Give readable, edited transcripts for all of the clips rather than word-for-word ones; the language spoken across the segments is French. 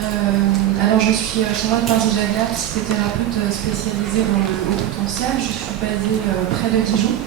Alors je suis Charlotte Parzijaga, psychothérapeute spécialisée dans le haut potentiel. Je suis basée près de Dijon.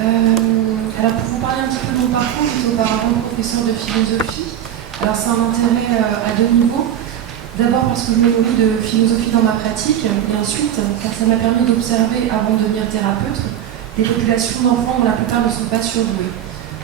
Alors pour vous parler un petit peu de mon parcours, j'étais auparavant professeur de philosophie. Alors c'est un intérêt à deux niveaux. D'abord parce que je me nourris de philosophie dans ma pratique, et ensuite car ça m'a permis d'observer, avant de devenir thérapeute, des populations d'enfants dont la plupart ne sont pas surdoués.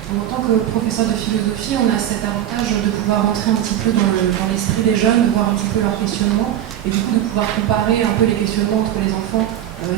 En tant que professeur de philosophie, on a cet avantage de pouvoir rentrer un petit peu dans l'esprit des jeunes, de voir un petit peu leurs questionnements, et du coup de pouvoir comparer un peu les questionnements entre les enfants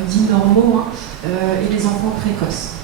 dits normaux et les enfants précoces.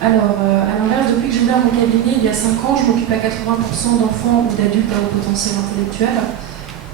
Alors, à l'inverse, depuis que j'ai ouvert mon cabinet il y a 5 ans, je m'occupe à 80% d'enfants ou d'adultes à haut potentiel intellectuel.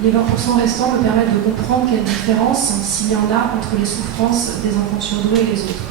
Les 20% restants me permettent de comprendre quelle différence, s'il y en a, entre les souffrances des enfants surdoués et les autres.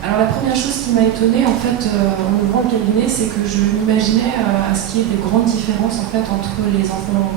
Alors la première chose qui m'a étonnée en fait en ouvrant le cabinet, c'est que je m'imaginais à ce qu'il y ait des grandes différences en fait entre les enfants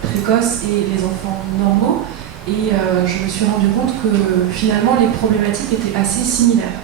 précoces et les enfants normaux, et je me suis rendu compte que finalement les problématiques étaient assez similaires.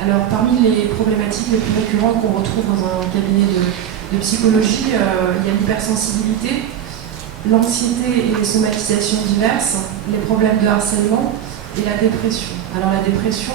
Alors parmi les problématiques les plus récurrentes qu'on retrouve dans un cabinet de psychologie, il y a l'hypersensibilité, l'anxiété et les somatisations diverses, les problèmes de harcèlement et la dépression. Alors la dépression,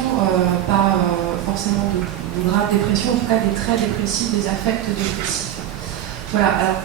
pas forcément de grave dépression, en tout cas des traits dépressifs, des affects dépressifs. Voilà, alors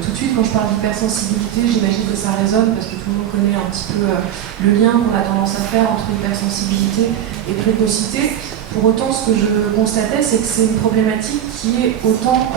tout de suite quand je parle d'hypersensibilité, j'imagine que ça résonne parce que tout le monde connaît un petit peu le lien qu'on a tendance à faire entre hypersensibilité et précocité. Pour autant, ce que je constatais, c'est que c'est une problématique qui est autant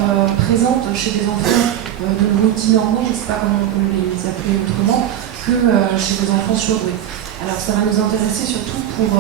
présente chez des enfants de nouveaux normaux, je ne sais pas comment on peut les appeler autrement, que chez des enfants surdoués. Alors ça va nous intéresser surtout pour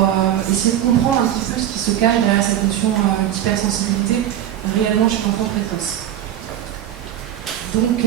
essayer de comprendre un petit peu ce qui se cache derrière cette notion d'hypersensibilité réellement chez l'enfant précoce. Donc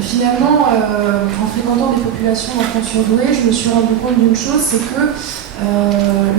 finalement, en fréquentant des populations d'enfants surdoués, je me suis rendu compte d'une chose, c'est que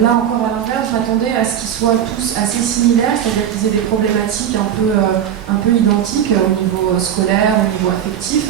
là encore à l'inverse, je m'attendais à ce qu'ils soient tous assez similaires, c'est-à-dire qu'ils aient des problématiques un peu identiques au niveau scolaire, au niveau affectif,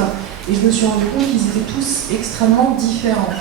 et je me suis rendu compte qu'ils étaient tous extrêmement différents.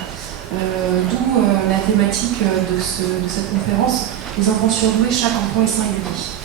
D'où la thématique de cette conférence, les enfants surdoués, chaque enfant est singulier.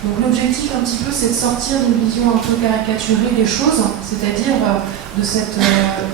Donc l'objectif un petit peu, c'est de sortir d'une vision un peu caricaturée des choses, c'est-à-dire de cette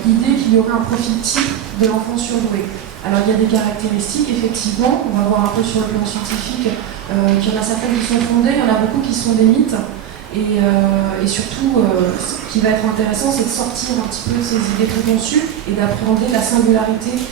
idée qu'il y aurait un profil type de l'enfant surdoué. Alors il y a des caractéristiques, effectivement, on va voir un peu sur le plan scientifique qu'il y en a certaines qui sont fondées, il y en a beaucoup qui sont des mythes, et surtout, ce qui va être intéressant, c'est de sortir un petit peu de ces idées préconçues et d'appréhender la singularité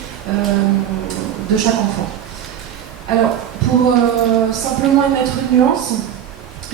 de chaque enfant. Alors, pour simplement émettre une nuance,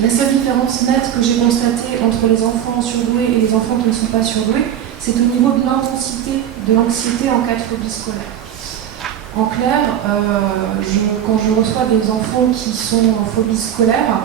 la seule différence nette que j'ai constatée entre les enfants surdoués et les enfants qui ne sont pas surdoués, c'est au niveau de l'intensité de l'anxiété en cas de phobie scolaire. En clair, quand je reçois des enfants qui sont en phobie scolaire,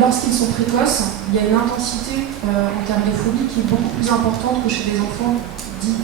lorsqu'ils sont précoces, il y a une intensité en termes de phobie qui est beaucoup plus importante que chez des enfants dits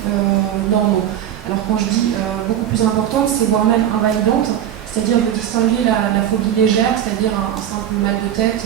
normaux. Alors quand je dis beaucoup plus importante, c'est voire même invalidante. C'est-à-dire de distinguer la phobie légère, c'est-à-dire un simple mal de tête,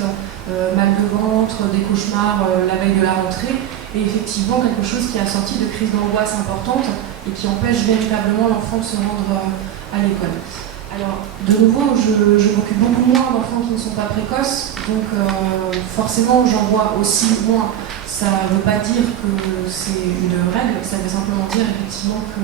mal de ventre, des cauchemars la veille de la rentrée, et effectivement quelque chose qui est assorti de crises d'angoisse importantes et qui empêche véritablement l'enfant de se rendre à l'école. Alors, de nouveau, je m'occupe beaucoup moins d'enfants qui ne sont pas précoces, donc forcément j'en vois aussi moins. Ça ne veut pas dire que c'est une règle, ça veut simplement dire effectivement que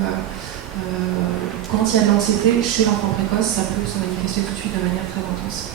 quand il y a de l'anxiété chez l'enfant précoce, ça peut se manifester tout de suite de manière très intense.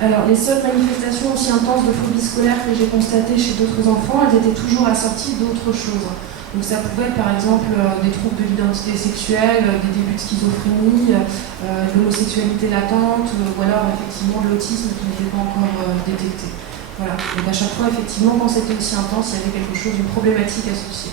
Alors, les seules manifestations aussi intenses de phobie scolaire que j'ai constatées chez d'autres enfants, elles étaient toujours assorties d'autres choses. Donc ça pouvait être par exemple des troubles de l'identité sexuelle, des débuts de schizophrénie, de l'homosexualité latente, ou alors effectivement de l'autisme qui n'était pas encore détecté. Voilà. Donc à chaque fois, effectivement, quand c'était aussi intense, il y avait quelque chose, une problématique associée.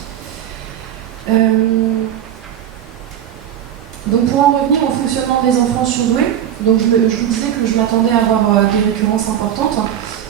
Donc pour en revenir au fonctionnement des enfants surdoués, donc je vous disais que je m'attendais à avoir des récurrences importantes,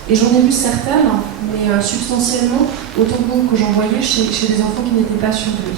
et j'en ai vu certaines, mais substantiellement autant que j'en voyais chez des enfants qui n'étaient pas surdoués.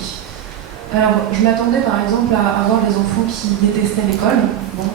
Alors je m'attendais par exemple à avoir des enfants qui détestaient l'école. Bon.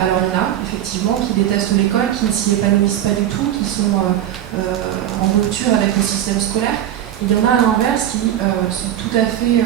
Alors il y en a effectivement qui détestent l'école, qui ne s'y épanouissent pas du tout, qui sont en rupture avec le système scolaire. Il y en a à l'inverse qui sont tout à fait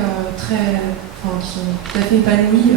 qui sont tout à fait épanouis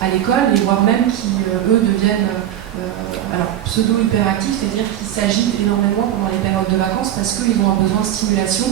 à l'école, et voire même qui, eux, deviennent alors pseudo-hyperactifs, c'est-à-dire qu'ils s'agitent énormément pendant les périodes de vacances parce qu'ils ont un besoin de stimulation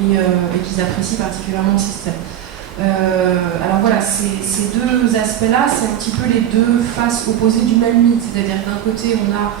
et qu'ils apprécient particulièrement le système. Alors voilà, ces deux aspects-là, c'est un petit peu les deux faces opposées du même mythe. C'est-à-dire que d'un côté, on a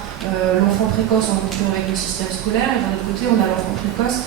l'enfant précoce en rupture avec le système scolaire, et d'un autre côté, on a l'enfant précoce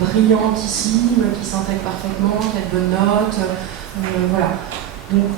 brillantissime, qui s'intègre parfaitement, qui a de bonnes notes. Voilà. Donc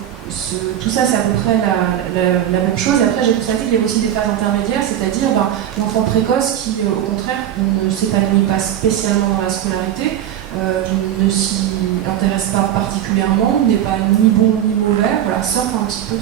tout ça, c'est à peu près la même chose. Et après, j'ai constaté qu'il y avait aussi des phases intermédiaires, c'est-à-dire l'enfant précoce qui, au contraire, ne s'épanouit pas spécialement dans la scolarité, ne s'y intéresse pas particulièrement, n'est pas ni bon ni mauvais, voilà, surfe un petit peu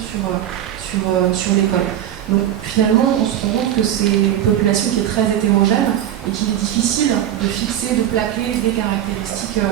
sur l'école. Donc finalement, on se rend compte que c'est une population qui est très hétérogène et qu'il est difficile de fixer, de plaquer des caractéristiques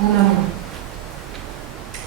en amont.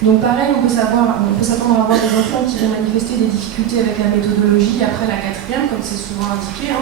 Donc pareil, on peut s'attendre à avoir des enfants qui vont manifester des difficultés avec la méthodologie après la quatrième, comme c'est souvent indiqué.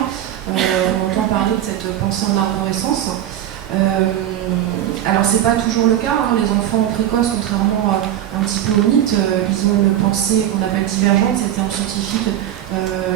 On entend parler de cette pensée en arborescence. Alors c'est pas toujours le cas, les enfants précoces, contrairement un petit peu au mythe, ils ont une pensée qu'on appelle divergente, c'est un terme scientifique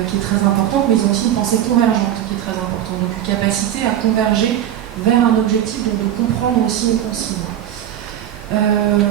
qui est très importante, mais ils ont aussi une pensée convergente qui est très importante, donc une capacité à converger vers un objectif, donc de comprendre aussi une consigne.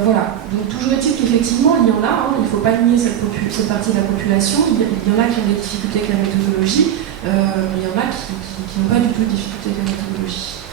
Voilà, donc toujours est-il qu'effectivement il y en a, il ne faut pas nier cette partie de la population, il y en a qui ont des difficultés avec la méthodologie, mais il y en a qui n'ont pas du tout de difficultés avec la méthodologie.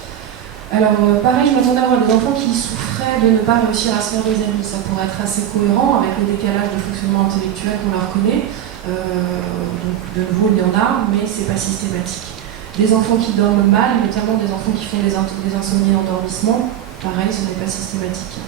Alors pareil, je m'attendais à avoir des enfants qui souffraient de ne pas réussir à se faire des amis. Ça pourrait être assez cohérent avec le décalage de fonctionnement intellectuel qu'on leur connaît. Donc de nouveau, il y en a, mais c'est pas systématique. Des enfants qui dorment mal, notamment des enfants qui font des insomnies d'endormissement, pareil, ce n'est pas systématique.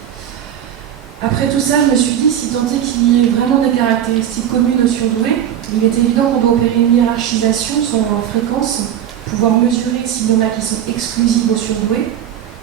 Après tout ça, je me suis dit, si tant est qu'il y ait vraiment des caractéristiques communes aux surdoués, il est évident qu'on doit opérer une hiérarchisation selon leur fréquence, pouvoir mesurer s'il y en a qui sont exclusives aux surdoués,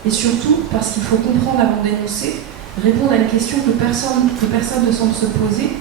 et surtout, parce qu'il faut comprendre avant d'énoncer, répondre à une question que personne ne semble se poser.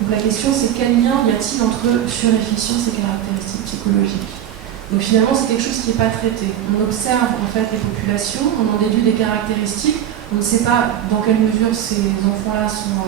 Donc la question, c'est quel lien y a-t-il entre surefficience et caractéristiques psychologiques? Donc finalement, c'est quelque chose qui n'est pas traité. On observe en fait les populations, on en déduit des caractéristiques, on ne sait pas dans quelle mesure ces enfants-là sont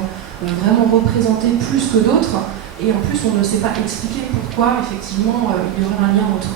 vraiment représentés plus que d'autres, et en plus on ne sait pas expliquer pourquoi effectivement il y aurait un lien entre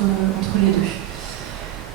les deux.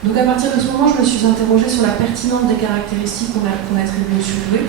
Donc à partir de ce moment, je me suis interrogée sur la pertinence des caractéristiques qu'on attribue aux surdoués.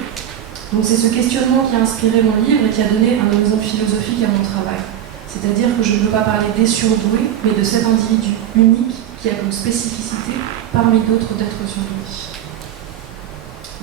Donc c'est ce questionnement qui a inspiré mon livre et qui a donné un horizon philosophique à mon travail. C'est-à-dire que je ne veux pas parler des surdoués, mais de cet individu unique qui a comme spécificité parmi d'autres d'être surdoués.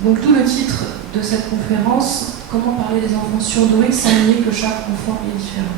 Donc tout le titre de cette conférence, comment parler des enfants surdoués sans nier que chaque enfant est différent.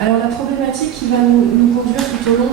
Alors la problématique qui va nous conduire tout au long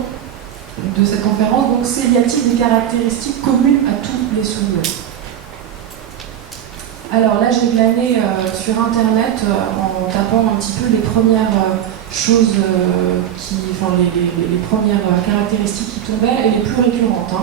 de cette conférence, donc c'est y a-t-il des caractéristiques communes à tous les surdoués? Alors là j'ai glané sur internet en tapant un petit peu les premières choses les premières caractéristiques qui tombaient et les plus récurrentes.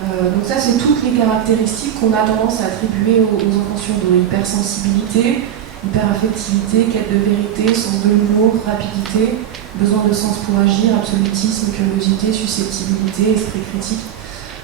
Donc ça, c'est toutes les caractéristiques qu'on a tendance à attribuer aux enfants surdoués. Hypersensibilité, hyperaffectivité, quête de vérité, sens de l'humour, rapidité, besoin de sens pour agir, absolutisme, curiosité, susceptibilité, esprit critique.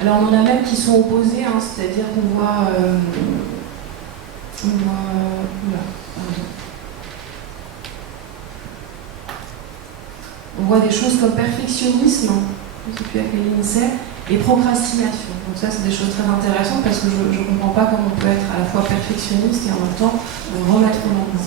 Alors on en a même qui sont opposés, c'est-à-dire qu'on voit... on voit des choses comme perfectionnisme, je ne sais plus à quelle ligne c'est, et procrastination. Donc ça, c'est des choses très intéressantes parce que je ne comprends pas comment on peut être à la fois perfectionniste et en même temps remettre en ordre.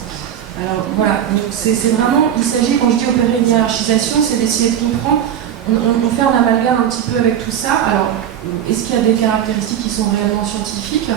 Alors voilà, donc c'est vraiment, il s'agit, quand je dis opérer une hiérarchisation, c'est d'essayer de comprendre, on fait un amalgame un petit peu avec tout ça. Alors, est-ce qu'il y a des caractéristiques qui sont réellement scientifiques?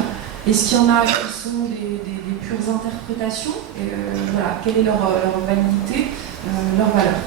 Est-ce qu'il y en a qui sont des pures interprétations? Et voilà, quelle est leur validité, leur valeur?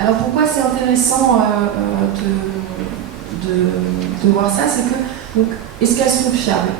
Alors pourquoi c'est intéressant de voir ça, c'est que, est-ce qu'elles sont fiables?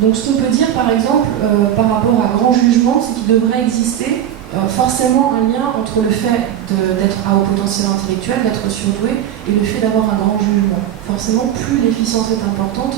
Donc ce qu'on peut dire par exemple par rapport à grand jugement, c'est qu'il devrait exister forcément un lien entre le fait d'être à haut potentiel intellectuel, d'être surdoué, et le fait d'avoir un grand jugement. Forcément, plus l'efficience est importante,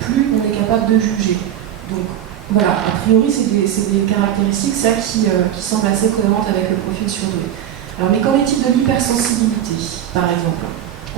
plus on est capable de juger. Donc voilà, a priori c'est des caractéristiques ça qui semblent assez cohérentes avec le profil surdoué. Alors, mais qu'en est-il de l'hypersensibilité, par exemple?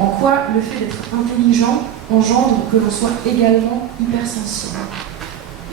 En quoi le fait d'être intelligent engendre que l'on soit également hypersensible?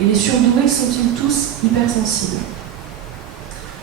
Et les surdoués sont-ils tous hypersensibles?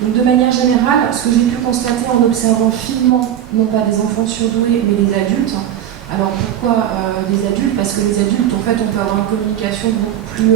Donc de manière générale, ce que j'ai pu constater en observant finement, non pas des enfants surdoués, mais des adultes. Alors pourquoi des adultes? Parce que les adultes, en fait, on peut avoir une communication beaucoup plus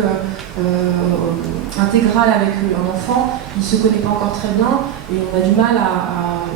intégrale avec un enfant. Il ne se connaît pas encore très bien et on a du mal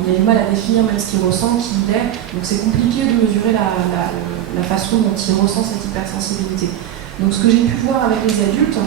il a du mal à définir même ce qu'il ressent, qui il est. Donc c'est compliqué de mesurer la façon dont il ressent cette hypersensibilité. Donc ce que j'ai pu voir avec les adultes,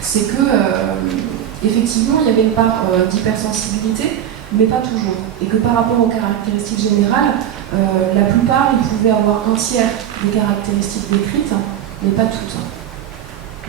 c'est que effectivement il y avait une part d'hypersensibilité, mais pas toujours. Et que par rapport aux caractéristiques générales, la plupart, ils pouvaient avoir un tiers des caractéristiques décrites, mais pas toutes.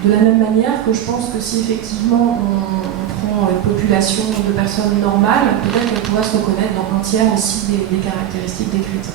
De la même manière que je pense que si effectivement on prend une population de personnes normales, peut-être qu'elles pourraient se reconnaître dans un tiers aussi des caractéristiques décrites.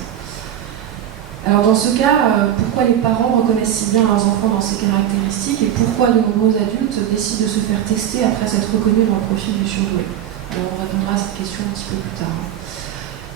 Alors dans ce cas, pourquoi les parents reconnaissent si bien leurs enfants dans ces caractéristiques et pourquoi de nombreux adultes décident de se faire tester après s'être reconnus dans le profil du surdoué? Alors on répondra à cette question un petit peu plus tard.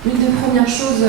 Une des premières choses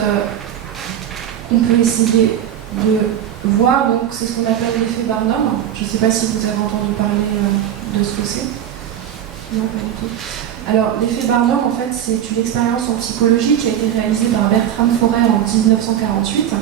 qu'on peut essayer de voir, c'est ce qu'on appelle l'effet Barnum. Je ne sais pas si vous avez entendu parler de ce que c'est. Non, pas du tout. Alors, l'effet Barnum, en fait, c'est une expérience en psychologie qui a été réalisée par Bertram Forer en 1948.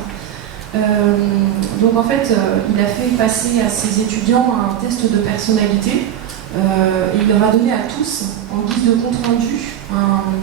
Donc, en fait, il a fait passer à ses étudiants un test de personnalité et il leur a donné à tous, en guise de compte-rendu,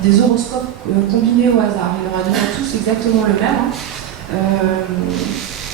des horoscopes combinés au hasard. Il leur a donné à tous exactement le même.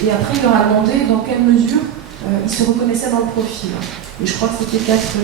Et après, il leur a demandé dans quelle mesure ils se reconnaissaient dans le profil. Et je crois que c'était c'était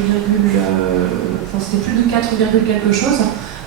plus de 4, quelque chose,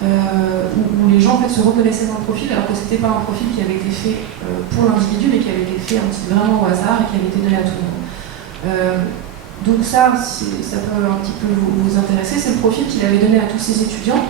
où les gens en fait, se reconnaissaient dans le profil, alors que c'était pas un profil qui avait été fait pour l'individu, mais qui avait été fait vraiment au hasard et qui avait été donné à tout le monde. Donc ça peut un petit peu vous intéresser, c'est le profil qu'il avait donné à tous ses étudiants.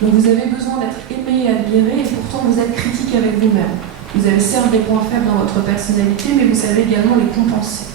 Donc vous avez besoin d'être aimé et admiré, et pourtant vous êtes critique avec vous-même. Vous avez certes des points faibles dans votre personnalité, mais vous savez également les compenser.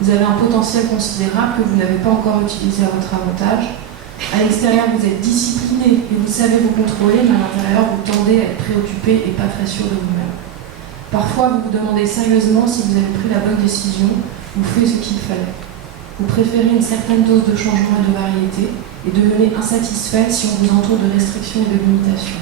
Vous avez un potentiel considérable que vous n'avez pas encore utilisé à votre avantage. À l'extérieur, vous êtes discipliné et vous savez vous contrôler, mais à l'intérieur, vous tendez à être préoccupé et pas très sûr de vous-même. Parfois, vous vous demandez sérieusement si vous avez pris la bonne décision ou fait ce qu'il fallait. Vous préférez une certaine dose de changement et de variété et devenez insatisfait si on vous entoure de restrictions et de limitations.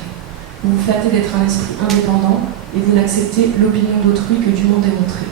Vous vous flattez d'être un esprit indépendant et vous n'acceptez l'opinion d'autrui que dûment démontrée.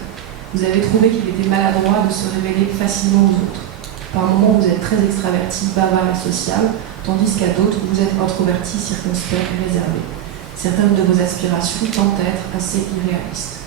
Vous avez trouvé qu'il était maladroit de se révéler facilement aux autres. Par moments, vous êtes très extraverti, bavard et social, tandis qu'à d'autres, vous êtes introverti, circonspect et réservé. Certaines de vos aspirations tendent à être assez irréalistes.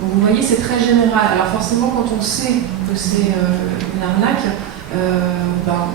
Donc vous voyez, c'est très général. Alors forcément, quand on sait que c'est une arnaque, on va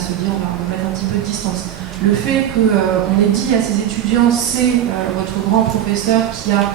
se dire, on va mettre un petit peu de distance. Le fait qu'on ait dit à ses étudiants, c'est votre grand professeur qui a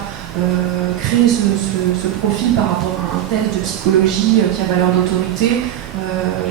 créé ce profil par rapport à un test de psychologie qui a valeur d'autorité,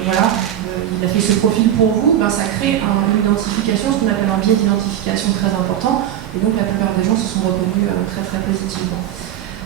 il a fait ce profil pour vous, ça crée une identification, ce qu'on appelle un biais d'identification très important, et donc la plupart des gens se sont reconnus très très positivement.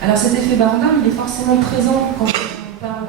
Alors cet effet Barnum, il est forcément présent quand on parle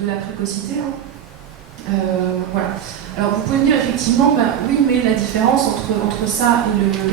de la précocité. Voilà. Alors vous pouvez me dire effectivement, oui, mais la différence entre ça et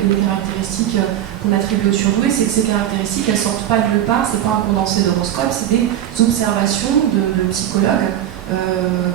les caractéristiques qu'on attribue aux surdoués, c'est que ces caractéristiques, elles sortent pas de nulle part, c'est pas un condensé d'horoscope, c'est des observations de psychologues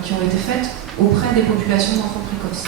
qui ont été faites auprès des populations d'enfants précoces.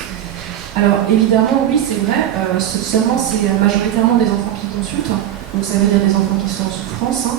Alors évidemment, oui, c'est vrai, seulement c'est majoritairement des enfants qui consultent, donc ça veut dire des enfants qui sont en souffrance.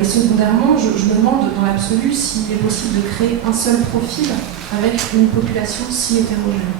Et secondairement, je me demande dans l'absolu s'il est possible de créer un seul profil avec une population si hétérogène.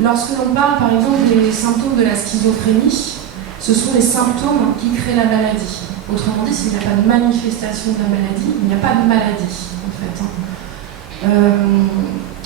Lorsque l'on parle par exemple des symptômes de la schizophrénie, ce sont les symptômes qui créent la maladie. Autrement dit, s'il n'y a pas de manifestation de la maladie, il n'y a pas de maladie en fait.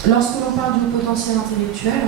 Lorsque l'on parle du potentiel intellectuel,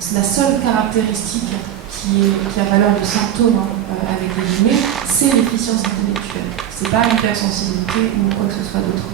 c'est la seule caractéristique qui a valeur de symptôme avec les guillemets, c'est l'efficience intellectuelle. C'est pas l'hypersensibilité ou quoi que ce soit d'autre.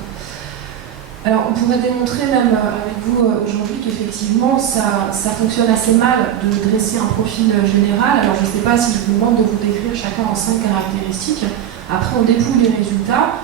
Alors on pourrait démontrer même avec vous aujourd'hui qu'effectivement ça fonctionne assez mal de dresser un profil général. Alors je ne sais pas si je vous demande de vous décrire chacun en 5 caractéristiques. Après on dépouille les résultats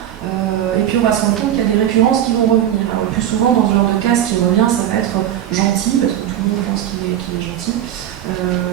et puis on va se rendre compte qu'il y a des récurrences qui vont revenir. Alors le plus souvent dans ce genre de cas, ce qui revient, ça va être gentil, parce que tout le monde pense qu'il est gentil,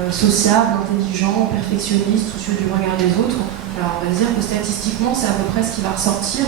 sociable, intelligent, perfectionniste, soucieux du regard des autres. Alors on va se dire que statistiquement c'est à peu près ce qui va ressortir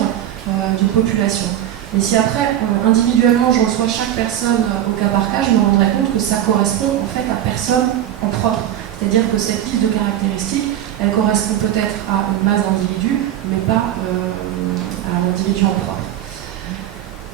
d'une population. Mais si après, individuellement, je reçois chaque personne au cas par cas, je me rendrai compte que ça correspond en fait à personne en propre. C'est-à-dire que cette liste de caractéristiques, elle correspond peut-être à une masse d'individus, mais pas à un individu en propre.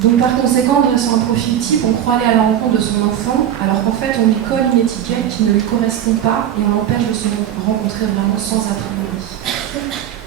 Donc par conséquent, en dressant un profil type, on croit aller à la rencontre de son enfant, alors qu'en fait, on lui colle une étiquette qui ne lui correspond pas et on l'empêche de se rencontrer vraiment sans a priori.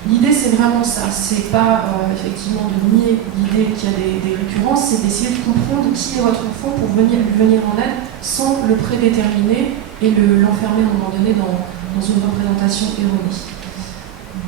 L'idée, c'est vraiment ça. C'est pas effectivement de nier l'idée qu'il y a des récurrences, c'est d'essayer de comprendre qui est votre enfant pour lui venir en aide sans le prédéterminer et l'enfermer à un moment donné dans une représentation erronée.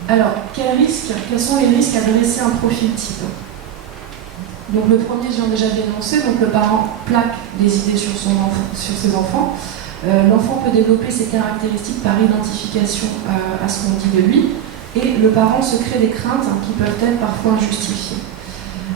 Alors, quels sont les risques à dresser un profil type ? Donc le premier, j'ai déjà dénoncé, donc le parent plaque des idées sur ses enfants. L'enfant peut développer ses caractéristiques par identification à ce qu'on dit de lui, et le parent se crée des craintes qui peuvent être parfois injustifiées.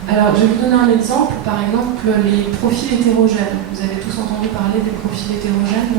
Alors, je vais vous donner un exemple, par exemple les profils hétérogènes. Vous avez tous entendu parler des profils hétérogènes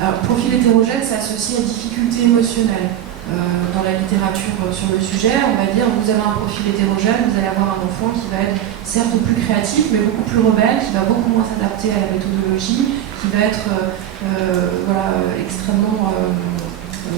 Alors, profil hétérogène, c'est associé à difficultés émotionnelles. Dans la littérature sur le sujet, on va dire vous avez un profil hétérogène, vous allez avoir un enfant qui va être certes plus créatif, mais beaucoup plus rebelle, qui va beaucoup moins s'adapter à la méthodologie, qui va être extrêmement,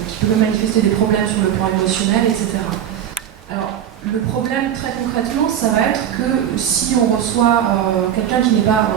qui peut même manifester des problèmes sur le plan émotionnel, etc. Alors, le problème très concrètement, ça va être que si on reçoit quelqu'un qui n'est pas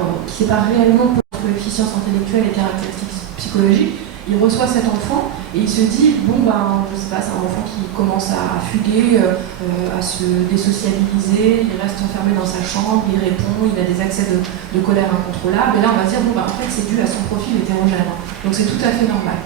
réellement pour l'efficience intellectuelle et caractéristiques psychologiques, il reçoit cet enfant et il se dit, je sais pas, c'est un enfant qui commence à fuguer, à se désociabiliser, il reste enfermé dans sa chambre, il répond, il a des accès de colère incontrôlables, et là on va se dire, en fait c'est dû à son profil hétérogène. Donc c'est tout à fait normal.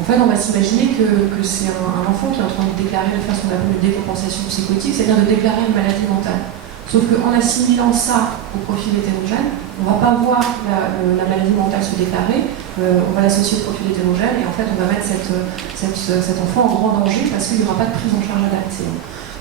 En fait, on va s'imaginer que c'est un enfant qui est en train de déclarer de façon qu'on appelle une décompensation psychotique, c'est-à-dire de déclarer une maladie mentale. Sauf qu'en assimilant ça au profil hétérogène, on ne va pas voir la maladie mentale se déclarer, on va l'associer au profil hétérogène et en fait on va mettre cet enfant en grand danger parce qu'il n'y aura pas de prise en charge adaptée.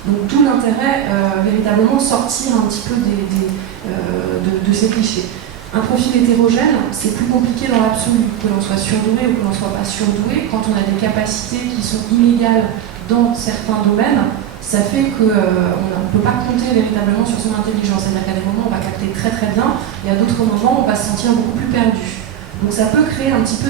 Donc tout l'intérêt, véritablement, sortir un petit peu de ces clichés. Un profil hétérogène, c'est plus compliqué dans l'absolu, que l'on soit surdoué ou que l'on ne soit pas surdoué. Quand on a des capacités qui sont inégales dans certains domaines, ça fait qu'on ne peut pas compter véritablement sur son intelligence. C'est-à-dire qu'à des moments, on va capter très très bien, et à d'autres moments, on va se sentir beaucoup plus perdu. Donc ça peut créer un petit peu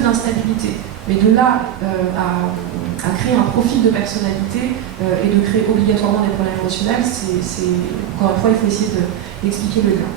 d'instabilité. Mais de là à créer un profil de personnalité et de créer obligatoirement des problèmes émotionnels, encore une fois, il faut essayer d'expliquer le lien.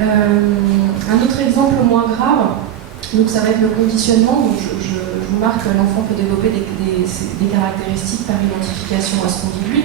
Un autre exemple moins grave, donc ça va être le conditionnement. Donc je vous marque que l'enfant peut développer des caractéristiques par identification à ce qu'on dit de lui.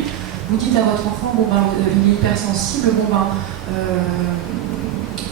Vous dites à votre enfant, il est hypersensible,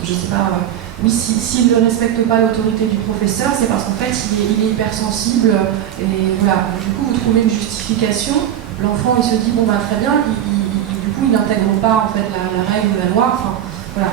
je sais pas, oui, s'il ne respecte pas l'autorité du professeur, c'est parce qu'en fait il est hypersensible, et voilà. Du coup, vous trouvez une justification, l'enfant il se dit, très bien, du coup il n'intègre pas en fait la règle, la loi, enfin, voilà.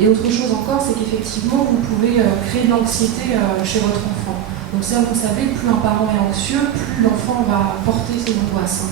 Et autre chose encore, c'est qu'effectivement, vous pouvez créer de l'anxiété chez votre enfant. Donc ça, vous savez, plus un parent est anxieux, plus l'enfant va porter ses angoisses.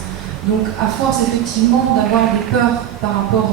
Donc à force, effectivement, d'avoir des peurs par rapport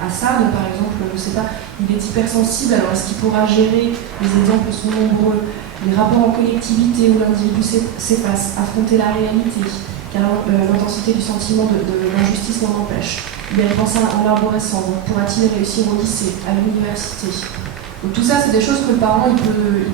à ça, donc par exemple, je ne sais pas, il est hypersensible, alors est-ce qu'il pourra gérer, les exemples sont nombreux, les rapports en collectivité où l'individu s'efface, affronter la réalité, car l'intensité du sentiment de l'injustice l'en empêche. Il y a pensé en l'arborescence, pourra-t-il réussir au lycée, à l'université? Donc tout ça, c'est des choses que le parent il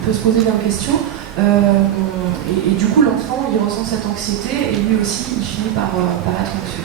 peut se poser comme question. Et du coup, l'enfant, il ressent cette anxiété et lui aussi, il finit par être anxieux.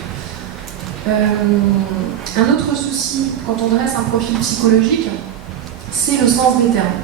Un autre souci, quand on dresse un profil psychologique, c'est le sens des termes.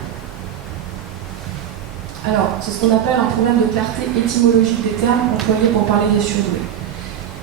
Alors, c'est ce qu'on appelle un problème de clarté étymologique des termes employés pour parler des surdoués.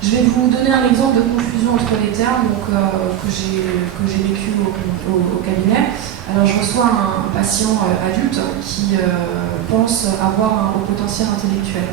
Je vais vous donner un exemple de confusion entre les termes que j'ai vécu au cabinet. Alors je reçois un patient adulte qui pense avoir un haut potentiel intellectuel.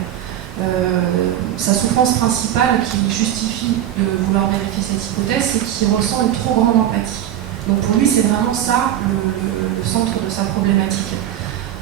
Sa souffrance principale qui justifie de vouloir vérifier cette hypothèse, c'est qu'il ressent une trop grande empathie. Donc pour lui, c'est vraiment ça le centre de sa problématique.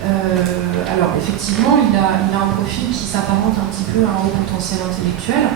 Alors effectivement, il a un profil qui s'apparente un petit peu à un haut potentiel intellectuel.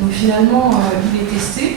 Donc finalement, il est testé,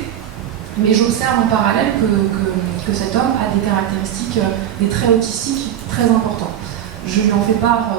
mais j'observe en parallèle que cet homme a des caractéristiques, des traits autistiques très importants. Je lui en fais part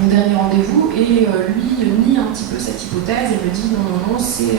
au dernier rendez-vous, et lui nie un petit peu cette hypothèse et me dit non, c'est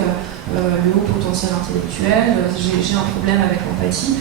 le haut potentiel intellectuel, j'ai un problème avec l'empathie.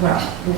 Voilà, bon,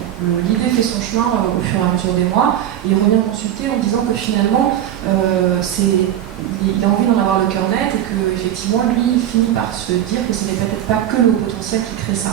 l'idée fait son chemin au fur et à mesure des mois, et il revient consulter en disant que finalement il a envie d'en avoir le cœur net, et que effectivement lui il finit par se dire que ce n'est peut-être pas que le haut potentiel qui crée ça.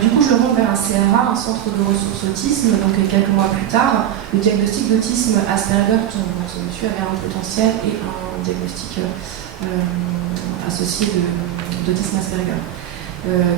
Du coup, je le rends vers un CRA, un centre de ressources autisme, donc quelques mois plus tard, le diagnostic d'autisme Asperger tombe. Donc, ce monsieur avait un potentiel et un diagnostic associé d'autisme Asperger.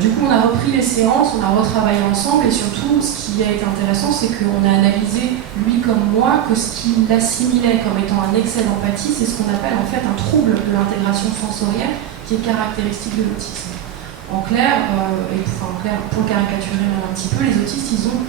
Du coup, on a repris les séances, on a retravaillé ensemble, et surtout, ce qui a été intéressant, c'est qu'on a analysé, lui comme moi, que ce qu'il assimilait comme étant un excès d'empathie, c'est ce qu'on appelle en fait un trouble de l'intégration sensorielle qui est caractéristique de l'autisme. En clair, pour caricaturer même un petit peu, les autistes, ils ont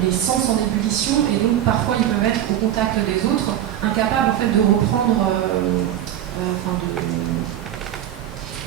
les sens en ébullition, et donc parfois ils peuvent être au contact des autres, incapables en fait de reprendre,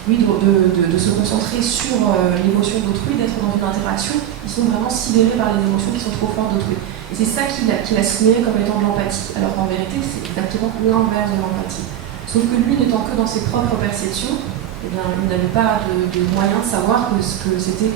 de se concentrer sur l'émotion d'autrui, d'être dans une interaction. Ils sont vraiment sidérés par les émotions qui sont trop fortes d'autrui. Et c'est ça qu'il a assimilé comme étant de l'empathie, alors qu'en vérité c'est exactement l'inverse de l'empathie. Sauf que lui, n'étant que dans ses propres perceptions, eh bien, il n'avait pas de moyen de savoir que c'était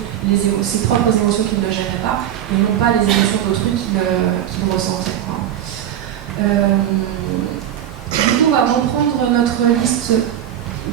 ses propres émotions qui ne le gênaient pas, et non pas les émotions d'autrui qu'il ressentait. Du coup, on va reprendre notre liste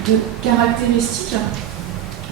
de caractéristiques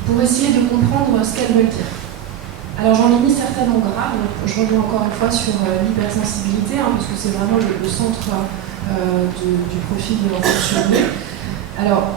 pour essayer de comprendre ce qu'elles veulent dire. Alors j'en ai mis certaines en gras, donc je reviens encore une fois sur l'hypersensibilité, parce que c'est vraiment le centre du profil de l'enfant surdoué. Alors,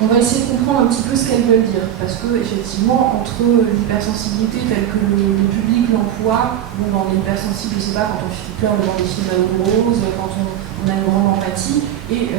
on va essayer de comprendre un petit peu ce qu'elles veulent dire, parce que effectivement, entre l'hypersensibilité telle que le public l'emploie, on est hypersensible, je sais pas, quand on pleure devant des films à eau rose, quand on a une grande empathie, et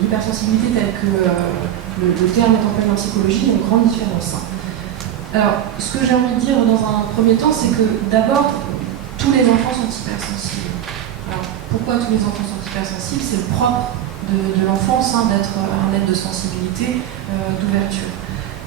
l'hypersensibilité telle que le terme est employé en psychologie, il y a une grande différence. Alors, ce que j'ai envie de dire dans un premier temps, c'est que d'abord, tous les enfants sont hypersensibles. Alors, pourquoi tous les enfants sont hypersensibles? C'est le propre de l'enfance, d'être un être de sensibilité, d'ouverture.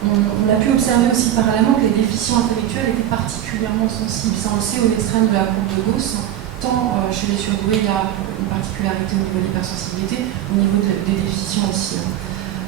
On a pu observer aussi parallèlement que les déficients intellectuels étaient particulièrement sensibles. Ça, on le sait au extrême de la courbe de Gauss. Tant chez les surdoués, il y a une particularité au niveau de l'hypersensibilité, au niveau des déficients aussi.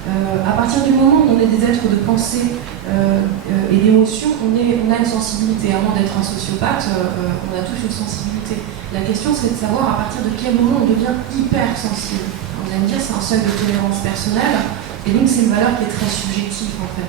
À partir du moment où on est des êtres de pensée et d'émotion, on a une sensibilité. Avant d'être un sociopathe, on a tous une sensibilité. La question, c'est de savoir à partir de quel moment on devient hypersensible. Vous allez me dire, c'est un seuil de tolérance personnelle, et donc c'est une valeur qui est très subjective en fait.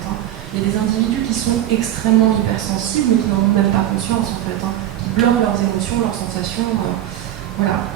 Il y a des individus qui sont extrêmement hypersensibles, mais qui n'en ont même pas conscience en fait, qui bloquent leurs émotions, leurs sensations. Voilà.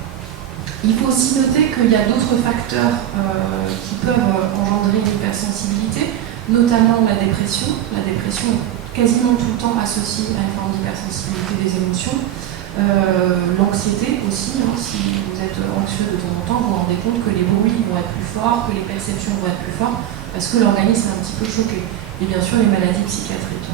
Il faut aussi noter qu'il y a d'autres facteurs qui peuvent engendrer une hypersensibilité, notamment la dépression. La dépression est quasiment tout le temps associée à une forme d'hypersensibilité des émotions. L'anxiété aussi, si vous êtes anxieux de temps en temps, vous vous rendez compte que les bruits vont être plus forts, que les perceptions vont être plus fortes, parce que l'organisme est un petit peu choqué. Et bien sûr, les maladies psychiatriques.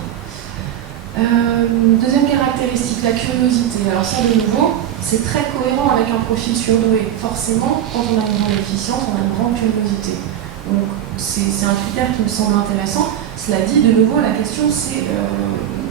Deuxième caractéristique, la curiosité. Alors ça, de nouveau, c'est très cohérent avec un profil surdoué. Forcément, quand on a une grande déficience, on a une grande curiosité. Donc c'est un critère qui me semble intéressant. Cela dit, de nouveau, la question c'est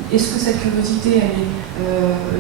est-ce que cette curiosité elle est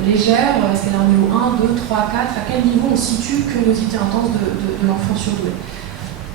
légère? Est-ce qu'elle est un niveau 1, 2, 3, 4? À quel niveau on situe curiosité intense de l'enfant surdoué?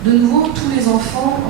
De nouveau, tous les enfants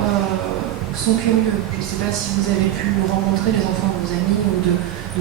sont curieux. Je ne sais pas si vous avez pu rencontrer les enfants de vos amis ou de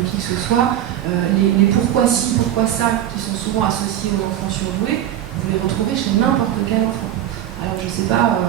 qui que ce soit. Les pourquoi ci, pourquoi ça, qui sont souvent associés aux enfants surdoués, vous les retrouvez chez n'importe quel enfant. Alors je ne sais pas,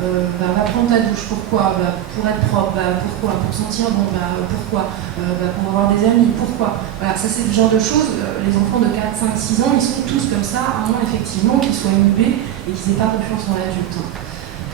va prendre ta douche, pourquoi? Pour être propre, pourquoi? Pour sentir bon, pourquoi? Pour avoir des amis, pourquoi? Voilà, ça c'est le genre de choses, les enfants de 4, 5, 6 ans, ils sont tous comme ça, à moins effectivement qu'ils soient inhibés et qu'ils n'aient pas confiance en l'adulte.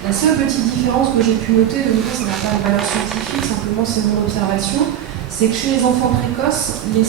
La seule petite différence que j'ai pu noter, de nouveau ça n'a pas de valeur scientifique, simplement c'est mon observation, c'est que chez les enfants précoces, les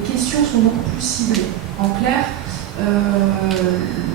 questions sont beaucoup plus ciblées. En clair,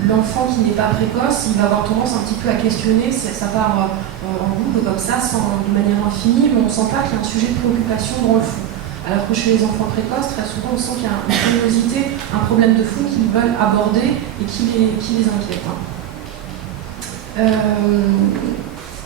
l'enfant qui n'est pas précoce, il va avoir tendance un petit peu à questionner, ça part en boucle comme ça, de manière infinie, mais on ne sent pas qu'il y a un sujet de préoccupation dans le fond. Alors que chez les enfants précoces, très souvent, on sent qu'il y a une curiosité, un problème de fond qu'ils veulent aborder et qui les inquiète.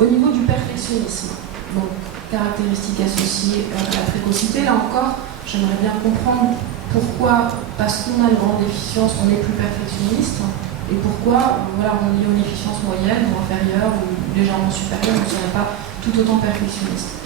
Au niveau du perfectionnisme, donc caractéristiques associées à la précocité, là encore, j'aimerais bien comprendre pourquoi, parce qu'on a une grande déficience, on est plus perfectionniste, et et pourquoi voilà, on lit une efficience moyenne ou inférieure ou légèrement supérieure, on ne serait pas tout autant perfectionniste.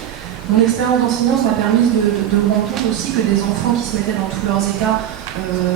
Mon expérience d'enseignante m'a permis de me rendre compte aussi que des enfants qui se mettaient dans tous leurs états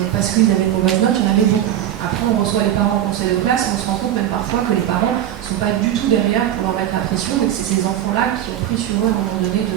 parce qu'ils avaient de mauvaises notes, il y en avait beaucoup. Après, on reçoit les parents en conseil de classe et on se rend compte même parfois que les parents ne sont pas du tout derrière pour leur mettre la pression et que c'est ces enfants-là qui ont pris sur eux à un moment donné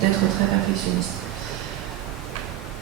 d'être très perfectionnistes.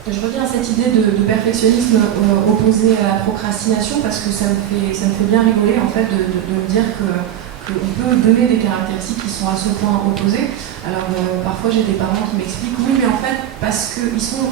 Je reviens à cette idée de perfectionnisme opposé à la procrastination parce que ça me fait bien rigoler en fait de me dire qu'on peut donner des caractéristiques qui sont à ce point opposées. Alors parfois j'ai des parents qui m'expliquent oui mais en fait parce qu'ils sont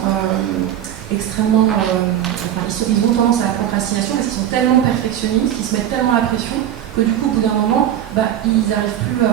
extrêmement ils ont tendance à la procrastination parce qu'ils sont tellement perfectionnistes, qu'ils se mettent tellement la pression que du coup au bout d'un moment ils n'arrivent plus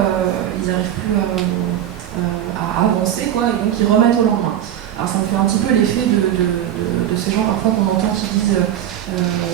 à avancer quoi, et donc ils remettent au lendemain. Alors ça me fait un petit peu l'effet de ces gens parfois qu'on entend qui disent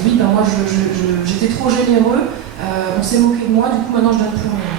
oui ben moi j'étais trop généreux, on s'est moqué de moi, du coup maintenant je donne plus rien.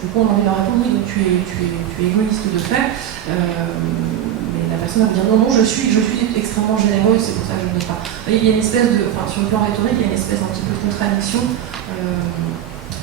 Du coup on a envie de leur répondre oui donc tu es égoïste de fait, mais la personne va me dire non je suis extrêmement généreux, c'est pour ça que je ne donne pas. Il y a une espèce de, sur le plan rhétorique, il y a une espèce un petit peu de contradiction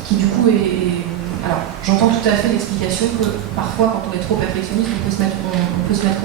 qui du coup est. Alors, j'entends tout à fait l'explication que parfois, quand on est trop perfectionniste, on peut se mettre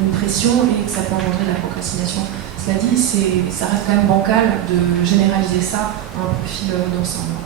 une pression et que ça peut engendrer de la procrastination. Cela dit, ça reste quand même bancal de généraliser ça à un profil d'ensemble.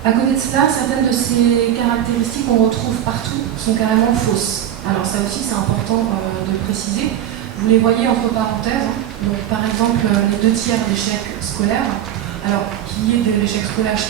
À côté de cela, certaines de ces caractéristiques qu'on retrouve partout sont carrément fausses. Alors ça aussi, c'est important de le préciser. Vous les voyez entre parenthèses. Donc, par exemple, les 2 tiers d'échecs scolaires. Alors, qu'il y ait de l'échec scolaire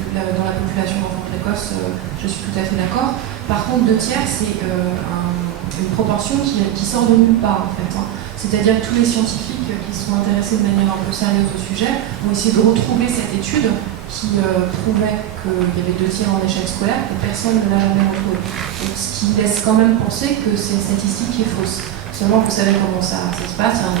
dans la population d'enfants précoces, je suis tout à fait d'accord. Par contre, 2 tiers, c'est une proportion qui sort de nulle part, en fait. C'est-à-dire que tous les scientifiques qui se sont intéressés de manière un peu sérieuse au sujet vont essayer de retrouver cette étude qui prouvait qu'il y avait 2 tiers en échec scolaire et personne ne l'a jamais retrouvée. Donc, ce qui laisse quand même penser que c'est une statistique qui est fausse. Seulement, vous savez comment ça se passe, il y a un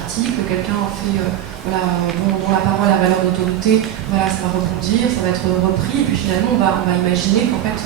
article, quelqu'un fait dont la parole a valeur d'autorité, voilà, ça va rebondir, ça va être repris, et puis finalement on va imaginer qu'en fait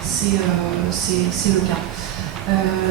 c'est le cas.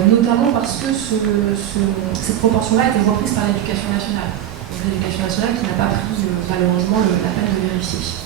Notamment parce que cette proportion-là a été reprise par l'éducation nationale. Donc l'éducation nationale qui n'a pas pris malheureusement la peine de vérifier.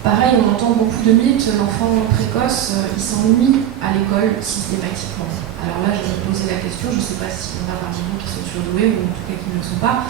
Pareil, on entend beaucoup de mythes, l'enfant précoce, il s'ennuie à l'école systématiquement. Alors là, je vais me poser la question, je ne sais pas si on a parmi nous qui sont surdoués, ou en tout cas qui ne le sont pas,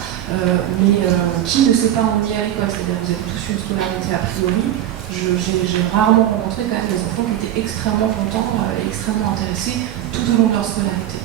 mais qui ne s'est pas ennuyé à l'école? C'est-à-dire que vous avez tous une scolarité a priori. J'ai rarement rencontré quand même des enfants qui étaient extrêmement contents et extrêmement intéressés tout au long de leur scolarité.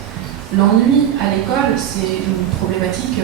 L'ennui à l'école, c'est une problématique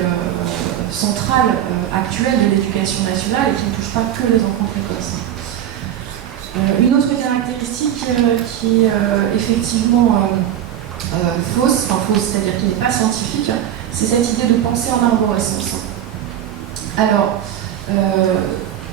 centrale actuelle de l'éducation nationale et qui ne touche pas que les enfants précoces. Une autre caractéristique qui est effectivement fausse, c'est-à-dire qui n'est pas scientifique, c'est cette idée de penser en arborescence. Alors,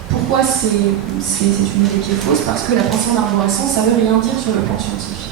pourquoi c'est une idée qui est fausse? Parce que la pensée en arborescence, ça ne veut rien dire sur le plan scientifique.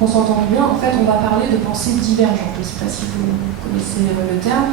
On s'entend bien, en fait, on va parler de pensée divergente. Je ne sais pas si vous connaissez le terme.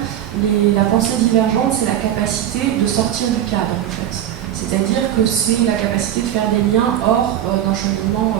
La pensée divergente, c'est la capacité de sortir du cadre, en fait. C'est-à-dire que c'est la capacité de faire des liens hors d'un cheminement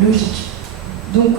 logique. Donc,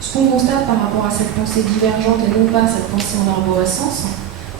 ce qu'on constate par rapport à cette pensée divergente et non pas cette pensée en arborescence,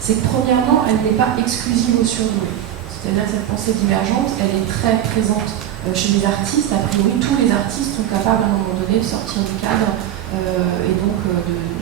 c'est que premièrement, elle n'est pas exclusive aux surdoués. C'est-à-dire que cette pensée divergente, elle est très présente chez les artistes. A priori, tous les artistes sont capables à un moment donné de sortir du cadre et donc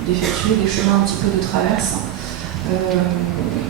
d'effectuer des chemins un petit peu de traverse.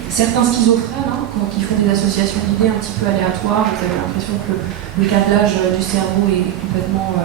Certains schizophrènes, qui font des associations d'idées un petit peu aléatoires, vous avez l'impression que le câblage du cerveau est complètement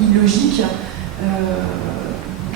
illogique.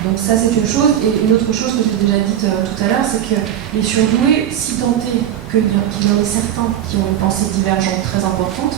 Donc ça c'est une chose, et une autre chose que j'ai déjà dite tout à l'heure, c'est que les surdoués, si tant est qu'il y en ait certains qui ont une pensée divergente très importante,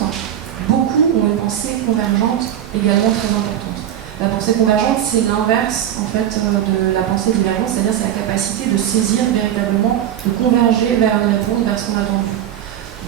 beaucoup ont une pensée convergente également très importante. La pensée convergente, c'est l'inverse en fait de la pensée divergente, c'est-à-dire c'est la capacité de saisir véritablement, de converger vers une réponse, vers ce qu'on a attendu.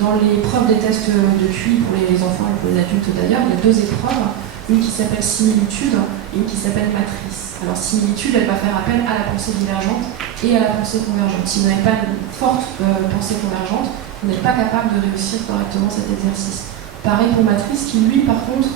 Dans les preuves des tests de QI pour les enfants et pour les adultes d'ailleurs, il y a 2 épreuves, une qui s'appelle similitude et une qui s'appelle matrice. Alors similitude, elle va faire appel à la pensée divergente et à la pensée convergente. Si vous n'avez pas une forte pensée convergente, vous n'êtes pas capable de réussir correctement cet exercice. Pareil pour matrice qui, lui, par contre,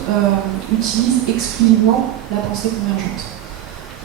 utilise exclusivement la pensée convergente.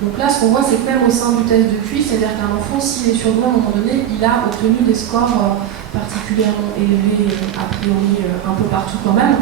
Donc là, ce qu'on voit, c'est que même au sein du test de QI, c'est-à-dire qu'un enfant, s'il est surdoué à un moment donné, il a obtenu des scores particulièrement élevés, a priori un peu partout quand même.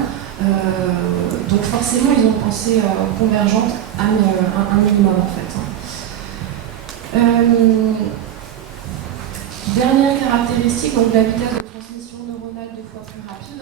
Donc forcément, ils ont une pensée convergente à un minimum en fait. Dernière caractéristique, donc la vitesse de transmission neuronale 2 fois plus rapide.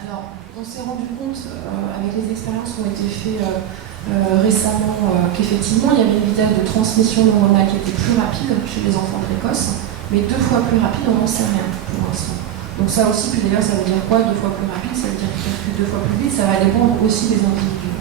Alors, on s'est rendu compte avec les expériences qui ont été faites récemment qu'effectivement, il y avait une vitesse de transmission neuronale qui était plus rapide chez les enfants précoces, mais 2 fois plus rapide, on n'en sait rien pour l'instant. Donc ça aussi, puis d'ailleurs, ça veut dire quoi 2 fois plus rapide? Ça veut dire que 2 fois plus vite, ça va dépendre aussi des individus.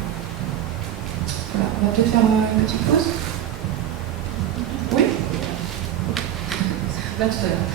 Voilà, on va peut-être faire une petite pause. Oui? Là tout à l'heure.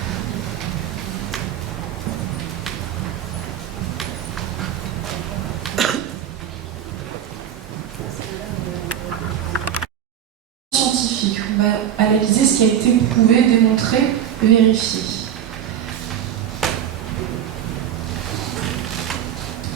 Scientifique, on va analyser ce qui a été prouvé, démontré, vérifié.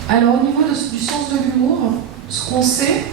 Alors au niveau du sens de l'humour, ce qu'on sait,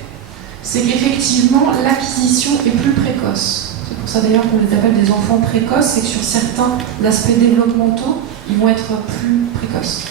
c'est qu'effectivement l'acquisition est plus précoce. C'est pour ça d'ailleurs qu'on les appelle des enfants précoces, c'est que sur certains aspects développementaux, ils vont être plus précoces.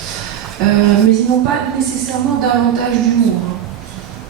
Mais ils n'ont pas nécessairement davantage d'humour.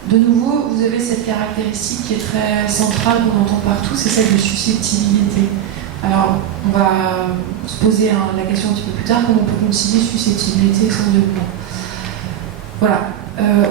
De nouveau, vous avez cette caractéristique qui est très centrale, qu'on entend partout, c'est celle de susceptibilité. Alors, on va se poser la question un petit peu plus tard, comment on peut concilier susceptibilité et sens de l'humour. Voilà.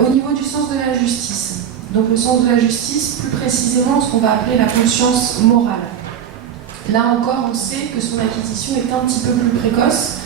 Au niveau du sens de la justice, donc le sens de la justice, plus précisément ce qu'on va appeler la conscience morale. Là encore, on sait que son acquisition est un petit peu plus précoce,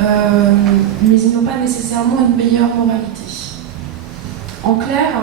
mais ils n'ont pas nécessairement une meilleure moralité. En clair,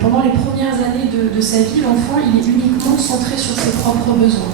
pendant les premières années de sa vie, l'enfant il est uniquement centré sur ses propres besoins.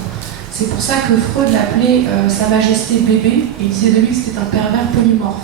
C'est pour ça que Freud l'appelait Sa Majesté bébé, et il disait de lui que c'était un pervers polymorphe.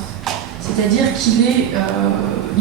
C'est-à-dire qu'il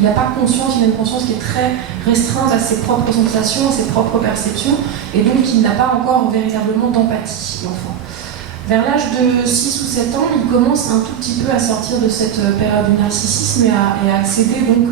n'a pas conscience, il a une conscience qui est très restreinte à ses propres sensations, à ses propres perceptions, et donc il n'a pas encore véritablement d'empathie, l'enfant. Vers l'âge de 6 ou 7 ans, il commence un tout petit peu à sortir de cette période du narcissisme et à accéder donc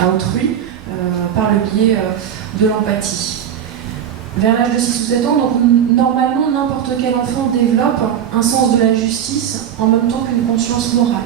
à autrui par le biais de l'empathie. Vers l'âge de 6 ou 7 ans, donc normalement n'importe quel enfant développe un sens de la justice en même temps qu'une conscience morale.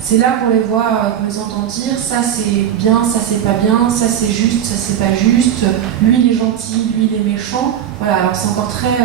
C'est là qu'on les voit, qu'on les entend dire ça c'est bien, ça c'est pas bien, ça c'est juste, ça c'est pas juste, lui il est gentil, lui il est méchant. Voilà, alors c'est encore très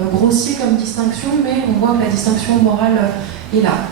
grossier comme distinction, mais on voit que la distinction morale est là.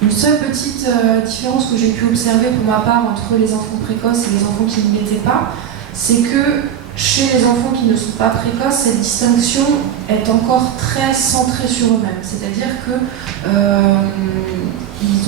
Une seule petite différence que j'ai pu observer pour ma part entre les enfants précoces et les enfants qui ne l'étaient pas, c'est que chez les enfants qui ne sont pas précoces, cette distinction est encore très centrée sur eux-mêmes. C'est-à-dire qu'ils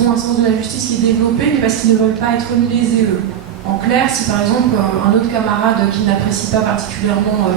ont un sens de la justice qui est développé, mais parce qu'ils ne veulent pas être lésés eux. En clair, si par exemple un autre camarade qui n'apprécie pas particulièrement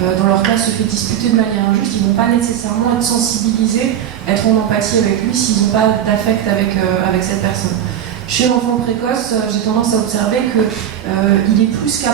dans leur classe se fait disputer de manière injuste, ils ne vont pas nécessairement être sensibilisés, être en empathie avec lui s'ils n'ont pas d'affect avec cette personne. Chez l'enfant précoce, j'ai tendance à observer qu'il est plus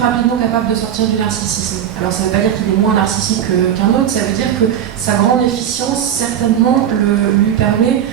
rapidement capable de sortir du narcissisme. Alors ça ne veut pas dire qu'il est moins narcissique qu'un autre, ça veut dire que sa grande efficience certainement lui permet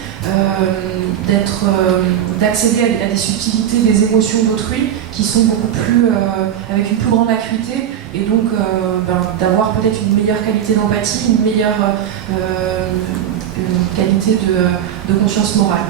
d'accéder à des subtilités des émotions d'autrui qui sont beaucoup plus avec une plus grande acuité et donc d'avoir peut-être une meilleure qualité d'empathie, une meilleure qualité de conscience morale.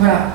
Voilà.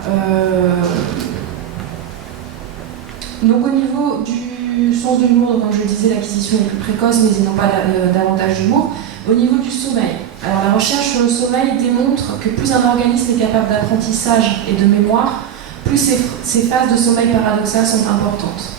Donc au niveau du sens de l'humour, comme je le disais, l'acquisition est plus précoce, mais ils n'ont pas davantage d'humour. Au niveau du sommeil, alors la recherche sur le sommeil démontre que plus un organisme est capable d'apprentissage et de mémoire, plus ces phases de sommeil paradoxal sont importantes.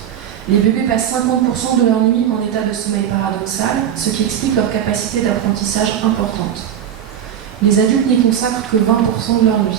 Les bébés passent 50% de leur nuit en état de sommeil paradoxal, ce qui explique leur capacité d'apprentissage importante. Les adultes n'y consacrent que 20% de leur nuit.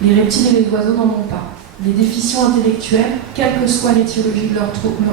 Les reptiles et les oiseaux n'en ont pas. Les déficients intellectuels, quelle que soit l'étiologie de leurs troubles,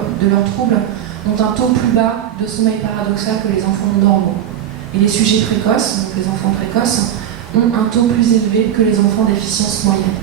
ont un taux plus bas de sommeil paradoxal que les enfants normaux. Et les sujets précoces, donc les enfants précoces, ont un taux plus élevé que les enfants déficience moyenne.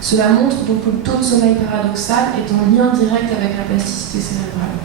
Cela montre donc que le taux de sommeil paradoxal est en lien direct avec la plasticité cérébrale.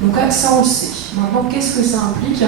Donc ça on le sait. Maintenant, qu'est-ce que ça implique?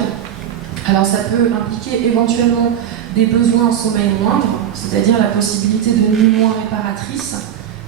Alors ça peut impliquer éventuellement des besoins en sommeil moindre, c'est-à-dire la possibilité de nuits moins réparatrices,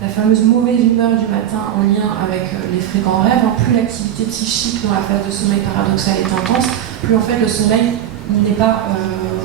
la fameuse mauvaise humeur du matin en lien avec les fréquents rêves. Plus l'activité psychique dans la phase de sommeil paradoxal est intense, plus en fait le sommeil n'est pas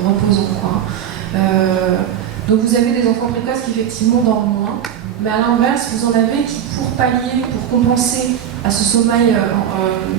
reposant, quoi. Donc vous avez des enfants précoces qui effectivement dorment moins, mais à l'inverse, vous en avez qui, pour pallier, pour compenser à ce sommeil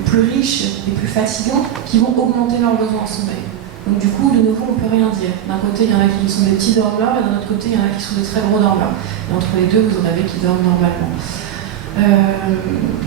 plus riche et plus fatigant, qui vont augmenter leurs besoins en sommeil. Donc du coup, de nouveau, on ne peut rien dire. D'un côté, il y en a qui sont des petits dormeurs, et d'un autre côté, il y en a qui sont des très gros dormeurs. Et entre les deux, vous en avez qui dorment normalement.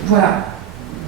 Voilà.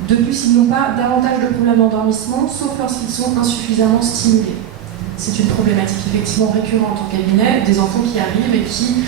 De plus, ils n'ont pas davantage de problèmes d'endormissement, sauf lorsqu'ils sont insuffisamment stimulés. C'est une problématique effectivement récurrente en cabinet, des enfants qui arrivent et qui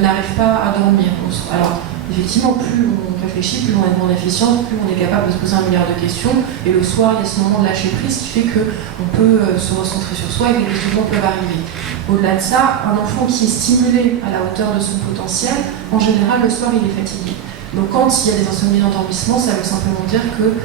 n'arrivent pas à dormir. Alors, effectivement, plus on réfléchit, plus on est en efficience, plus on est capable de se poser 1 milliard de questions. Et le soir, il y a ce moment de lâcher prise qui fait qu'on peut se recentrer sur soi et que les questionnements peuvent arriver. Au-delà de ça, un enfant qui est stimulé à la hauteur de son potentiel, en général, le soir, il est fatigué. Donc quand il y a des insomnies d'endormissement, ça veut simplement dire que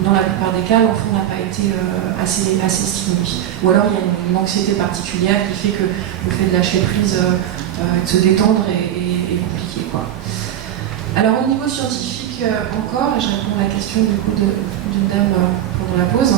dans la plupart des cas, l'enfant n'a pas été assez stimulé. Ou alors il y a une anxiété particulière qui fait que le fait de lâcher prise, de se détendre est compliqué, quoi. Alors au niveau scientifique encore, et je réponds à la question du coup d'une dame pendant la pause,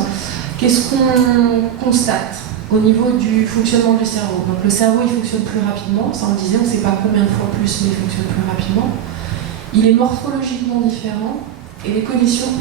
qu'est-ce qu'on constate au niveau du fonctionnement du cerveau? Donc le cerveau il fonctionne plus rapidement, ça on le disait, on ne sait pas combien de fois plus, mais il fonctionne plus rapidement. Il est morphologiquement différent et les connexions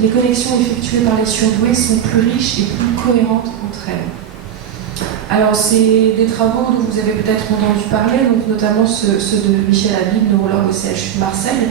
effectuées par les surdoués sont plus riches et plus cohérentes entre elles. Alors, c'est des travaux dont vous avez peut-être entendu parler, donc notamment ceux de Michel Habib, neurologue au CHU de Marseille.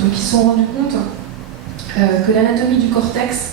Donc, ils se sont rendus compte que l'anatomie du cortex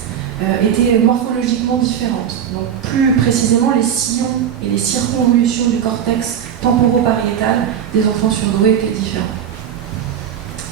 était morphologiquement différente. Donc, plus précisément, les sillons et les circonvolutions du cortex temporopariétal des enfants surdoués étaient différents.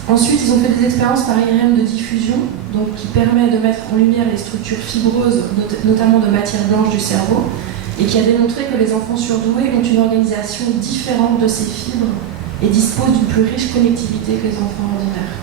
Ensuite, ils ont fait des expériences par IRM de diffusion, donc qui permet de mettre en lumière les structures fibreuses, notamment de matière blanche du cerveau, et qui a démontré que les enfants surdoués ont une organisation différente de ces fibres et disposent d'une plus riche connectivité que les enfants ordinaires.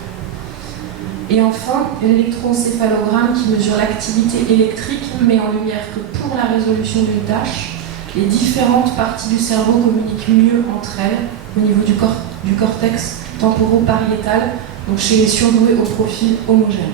Et enfin, l'électroencéphalogramme qui mesure l'activité électrique met en lumière que pour la résolution d'une tâche, les différentes parties du cerveau communiquent mieux entre elles au niveau du cortex temporopariétal, donc chez les surdoués au profil homogène.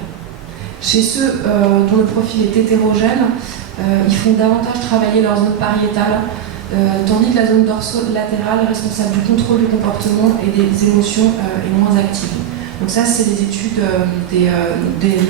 Chez ceux dont le profil est hétérogène, ils font davantage travailler leur zone pariétale, tandis que la zone dorso-latérale, responsable du contrôle du comportement et des émotions, est moins active. Donc ça, c'est les études des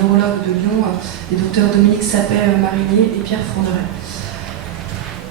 neurologues de Lyon, des docteurs Dominique Sapet-Marinier et Pierre Fourneret.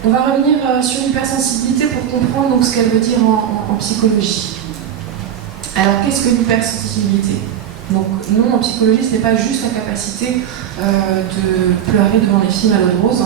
On va revenir sur l'hypersensibilité pour comprendre donc, ce qu'elle veut dire en psychologie. Alors, qu'est-ce que l'hypersensibilité? Donc, non, en psychologie, ce n'est pas juste la capacité de pleurer devant les films à l'eau de rose.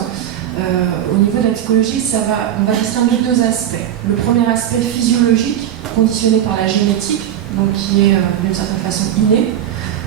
Au niveau de la psychologie, on va distinguer deux aspects. Le premier aspect physiologique, conditionné par la génétique, donc qui est d'une certaine façon inné,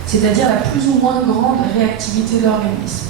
c'est-à-dire la plus ou moins grande réactivité de l'organisme.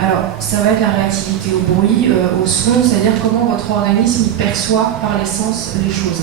Alors, ça va être la réactivité au bruit, au son, c'est-à-dire comment votre organisme perçoit par les sens les choses.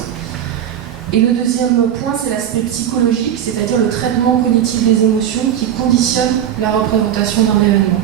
Et le deuxième point, c'est l'aspect psychologique, c'est-à-dire le traitement cognitif des émotions qui conditionne la représentation d'un événement.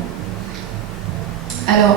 Alors,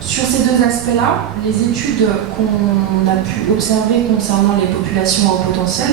sur ces deux aspects-là, les études qu'on a pu observer concernant les populations à haut potentiel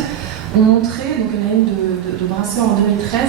ont montré, donc il y en a une de Brasseur en 2013,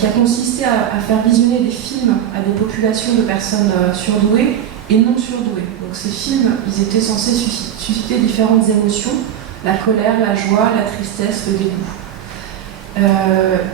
qui a consisté à faire visionner des films à des populations de personnes surdouées et non surdouées. Donc ces films, ils étaient censés susciter différentes émotions, la colère, la joie, la tristesse, le dégoût.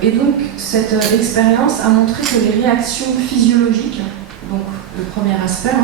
Et donc cette expérience a montré que les réactions physiologiques, donc le premier aspect,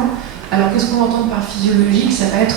alors qu'est-ce qu'on entend par physiologique? Ça va être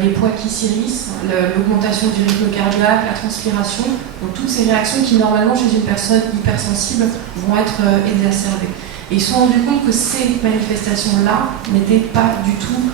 les poids qui s'irrissent, l'augmentation du rythme cardiaque, la transpiration, donc toutes ces réactions qui normalement chez une personne hypersensible vont être exacerbées. Et ils se sont rendus compte que ces manifestations-là n'étaient pas du tout,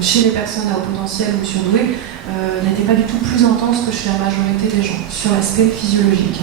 chez les personnes à haut potentiel ou surdouées, n'étaient pas du tout plus intenses que chez la majorité des gens, sur l'aspect physiologique.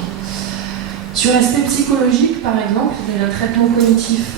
Sur l'aspect psychologique, par exemple, il y a le traitement cognitif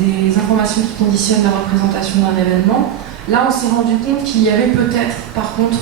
des informations qui conditionnent la représentation d'un événement. Là, on s'est rendu compte qu'il y avait peut-être, par contre,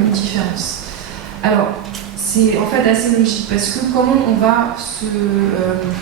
une différence. Alors, c'est en fait assez logique, parce que comment on va se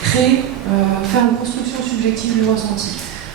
faire une construction subjective du ressenti.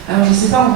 Alors, je ne sais pas, on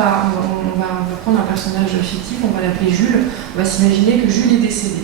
va prendre un personnage fictif, on va l'appeler Jules, on va s'imaginer que Jules est décédé.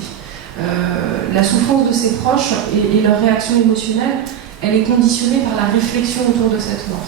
La souffrance de ses proches et leur réaction émotionnelle, elle est conditionnée par la réflexion autour de cette mort.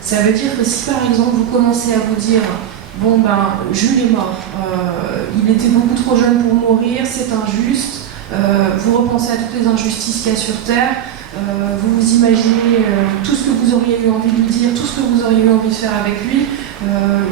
Ça veut dire que si, par exemple, vous commencez à vous dire bon ben, Jules est mort, il était beaucoup trop jeune pour mourir, c'est injuste, vous repensez à toutes les injustices qu'il y a sur Terre, vous vous imaginez tout ce que vous auriez eu envie de lui dire, tout ce que vous auriez eu envie de faire avec lui,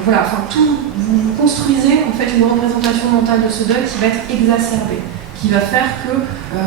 voilà, enfin tout, vous construisez en fait une représentation mentale de ce deuil qui va être exacerbée, qui va faire que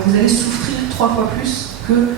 vous allez souffrir 3 fois plus que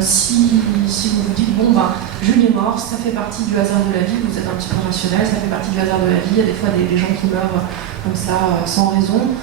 si vous vous dites bon ben Jules est mort, ça fait partie du hasard de la vie, vous êtes un petit peu rationnel, ça fait partie du hasard de la vie, il y a des fois des gens qui meurent comme ça sans raison,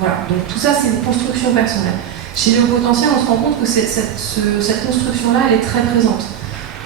voilà, donc tout ça c'est une construction personnelle. Chez les hauts potentiels, on se rend compte que cette construction-là, elle est très présente.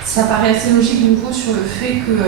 Ça paraît assez logique de nouveau sur le fait que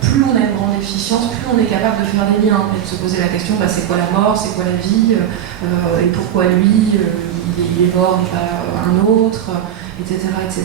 plus on a une grande efficience, plus on est capable de faire des liens et de se poser la question, bah, c'est quoi la mort, c'est quoi la vie, et pourquoi lui, il est mort et pas un autre, etc. etc.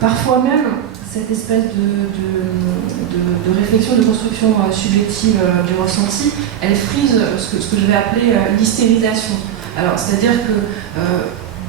Parfois même, cette espèce de réflexion, de construction subjective du ressenti, elle frise ce que je vais appeler l'hystérisation. Alors, c'est-à-dire que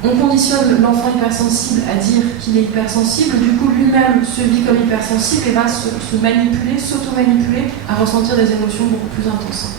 on conditionne l'enfant hypersensible à dire qu'il est hypersensible, du coup lui-même se vit comme hypersensible et va se manipuler, s'auto-manipuler à ressentir des émotions beaucoup plus intenses.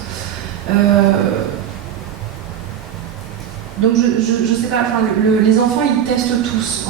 Donc je sais pas, enfin, les enfants ils testent tous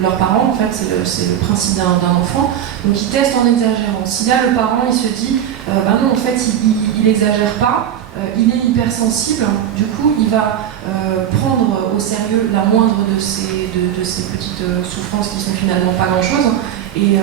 leurs parents, en fait c'est le principe d'un enfant, donc ils testent en exagérant. Si là le parent il se dit, bah non en fait il exagère pas, il est hypersensible, du coup il va prendre au sérieux la moindre de ces petites souffrances qui sont finalement pas grand chose, et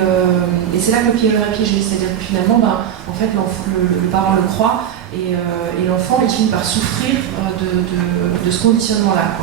c'est là que le piège est piégé, c'est-à-dire que finalement bah, en fait le parent le croit, et l'enfant il finit par souffrir de ce conditionnement-là.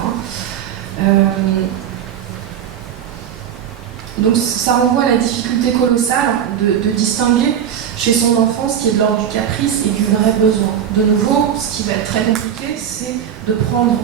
Donc ça renvoie à la difficulté colossale de distinguer chez son enfant ce qui est de l'ordre du caprice et du vrai besoin. De nouveau, ce qui va être très compliqué, c'est de prendre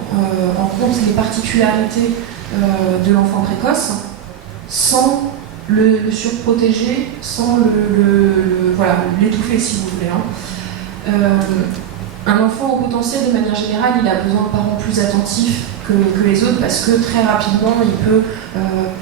en compte les particularités de l'enfant précoce sans le surprotéger, sans voilà, l'étouffer si vous voulez. Un enfant au potentiel, de manière générale, il a besoin de parents plus attentifs que les autres parce que très rapidement, il peut,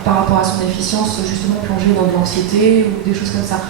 par rapport à son déficience, justement plonger dans de l'anxiété ou des choses comme ça.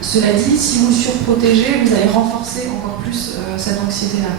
Cela dit, si vous le surprotégez, vous allez renforcer encore plus cette anxiété-là.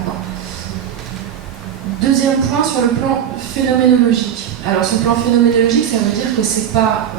Deuxième point, sur le plan phénoménologique. Alors, sur le plan phénoménologique, ça veut dire que c'est pas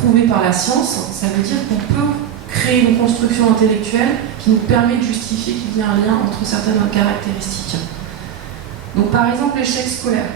prouvé par la science, ça veut dire qu'on peut créer une construction intellectuelle qui nous permet de justifier qu'il y a un lien entre certaines caractéristiques. Donc par exemple l'échec scolaire.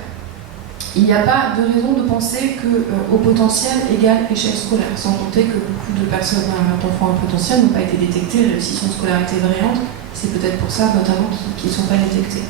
Il n'y a pas de raison de penser que haut potentiel égale échec scolaire, sans compter que beaucoup de personnes d'enfants à potentiel n'ont pas été détectées, réussissent une scolarité brillante, c'est peut-être pour ça notamment qu'ils ne sont pas détectés.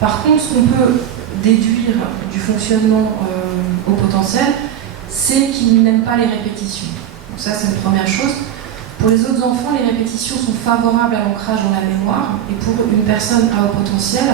Par contre, ce qu'on peut déduire du fonctionnement haut potentiel, c'est qu'ils n'aiment pas les répétitions. Donc ça c'est une première chose. Pour les autres enfants, les répétitions sont favorables à l'ancrage dans la mémoire, et pour une personne à haut potentiel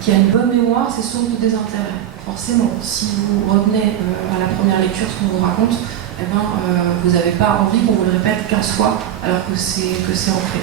qui a une bonne mémoire, c'est source de désintérêt. Forcément, si vous revenez à la première lecture ce qu'on vous raconte, eh ben, vous n'avez pas envie qu'on vous le répète 15 fois alors que c'est ancré.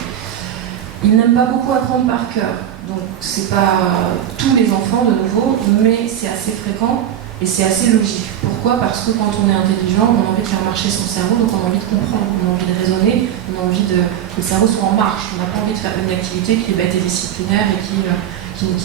Ils n'aiment pas beaucoup apprendre par cœur, donc c'est pas tous les enfants de nouveau, mais c'est assez fréquent. Et c'est assez logique. Pourquoi ? Parce que quand on est intelligent, on a envie de faire marcher son cerveau, donc on a envie de comprendre, on a envie de raisonner, on a envie que le cerveau soit en marche. On n'a pas envie de faire une activité qui est bête et disciplinaire et qui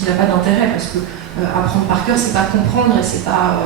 n'a pas d'intérêt, parce que apprendre par cœur, c'est pas comprendre et c'est pas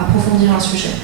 approfondir un sujet.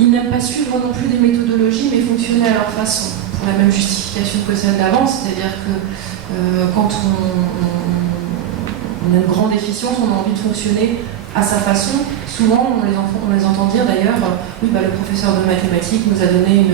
Ils n'aiment pas suivre non plus des méthodologies, mais fonctionner à leur façon, pour la même justification que celle d'avant, c'est-à-dire que quand on a une grande efficience, on a envie de fonctionner à sa façon. Souvent, on les entend dire d'ailleurs, oui, bah, le professeur de mathématiques nous a donné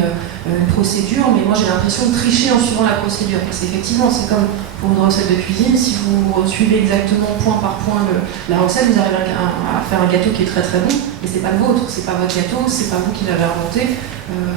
une procédure, mais moi j'ai l'impression de tricher en suivant la procédure. Parce qu'effectivement, c'est comme pour une recette de cuisine, si vous suivez exactement point par point la recette, vous arrivez à faire un gâteau qui est très très bon, mais c'est pas le vôtre, c'est pas votre gâteau, c'est pas vous qui l'avez inventé,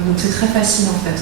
donc c'est très facile en fait.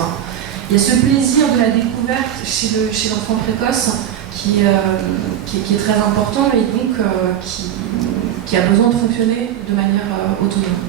Il y a ce plaisir de la découverte chez l'enfant précoce qui est très important et donc qui a besoin de fonctionner de manière autonome.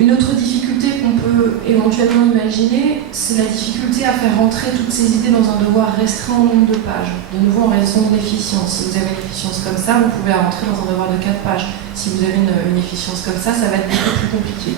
Une autre difficulté qu'on peut éventuellement imaginer, c'est la difficulté à faire rentrer toutes ces idées dans un devoir restreint en nombre de pages. De nouveau, en raison de l'efficience. Si vous avez une efficience comme ça, vous pouvez la rentrer dans un devoir de 4 pages. Si vous avez une efficience comme ça va être beaucoup plus compliqué.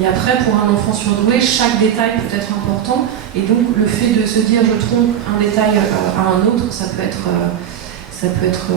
Et après, pour un enfant surdoué, chaque détail peut être important. Et donc, le fait de se dire je trompe un détail à un autre, ça peut être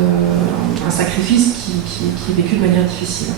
un sacrifice qui est vécu de manière difficile.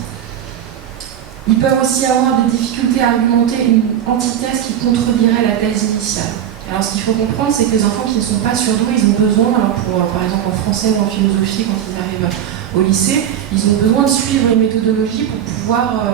Ils peuvent aussi avoir des difficultés à argumenter une antithèse qui contredirait la thèse initiale. Alors ce qu'il faut comprendre, c'est que les enfants qui ne sont pas surdoués, ils ont besoin, alors par exemple en français ou en philosophie, quand ils arrivent au lycée, ils ont besoin de suivre une méthodologie pour pouvoir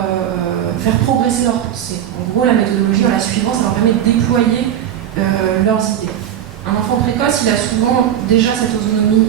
faire progresser leur pensée. En gros, la méthodologie, en la suivant, ça leur permet de déployer leurs idées. Un enfant précoce, il a souvent déjà cette autonomie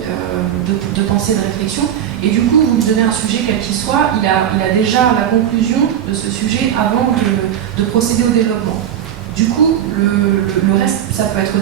de pensée, de réflexion, et du coup, vous lui donnez un sujet quel qu'il soit, il a déjà la conclusion de ce sujet avant de procéder au développement. Du coup, le reste, ça peut être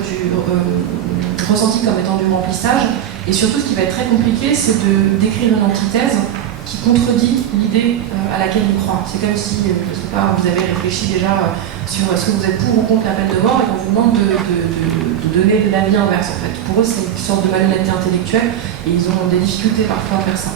ressenti comme étant du remplissage, et surtout, ce qui va être très compliqué, c'est d'écrire une antithèse qui contredit l'idée à laquelle il croit. C'est comme si, je ne sais pas, vous avez réfléchi déjà sur est-ce que vous êtes pour ou contre la peine de mort et qu'on vous demande de donner de l'avis inverse en fait. Pour eux, c'est une sorte de malhonnêteté intellectuelle et ils ont des difficultés parfois à faire ça.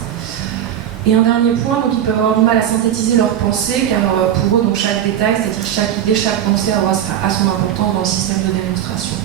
Et un dernier point, donc ils peuvent avoir du mal à synthétiser leurs pensées car pour eux, donc, chaque détail, c'est-à-dire chaque idée, chaque pensée a son importance dans le système de démonstration.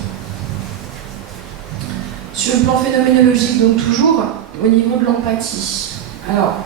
Sur le plan phénoménologique, donc toujours, au niveau de l'empathie. Alors,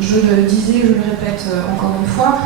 je le disais, je le répète encore une fois,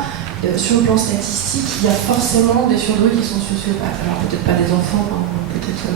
sur le plan statistique, il y a forcément des surdoués qui sont sociopathes. Alors peut-être pas des enfants, peut-être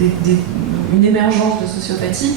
une émergence de sociopathie,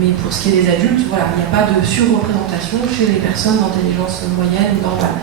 mais pour ce qui est des adultes, voilà, il n'y a pas de surreprésentation chez les personnes d'intelligence moyenne ou normale.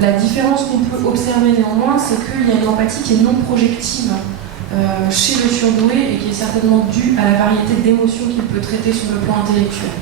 La différence qu'on peut observer néanmoins, c'est qu'il y a une empathie qui est non projective chez le surdoué et qui est certainement due à la variété d'émotions qu'il peut traiter sur le plan intellectuel.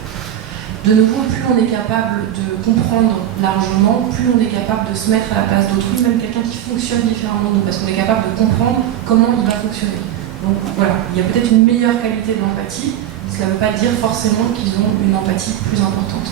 De nouveau, plus on est capable de comprendre largement, plus on est capable de se mettre à la place d'autrui, même quelqu'un qui fonctionne différemment de nous, parce qu'on est capable de comprendre comment il va fonctionner. Donc voilà, il y a peut-être une meilleure qualité de l'empathie, cela ne veut pas dire forcément qu'ils ont une empathie plus importante.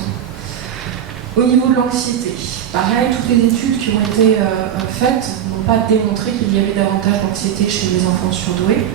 Au niveau de l'anxiété, pareil, toutes les études qui ont été faites n'ont pas démontré qu'il y avait davantage d'anxiété chez les enfants surdoués.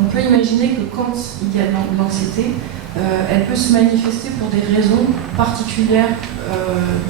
On peut imaginer que quand il y a de l'anxiété, elle peut se manifester pour des raisons particulières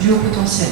dues au potentiel.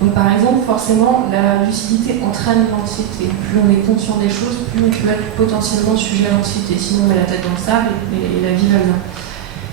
Donc par exemple, forcément, la lucidité entraîne l'anxiété. Plus on est conscient des choses, plus on peut être potentiellement sujet à l'anxiété. Sinon on met la tête dans le sable et la vie va bien.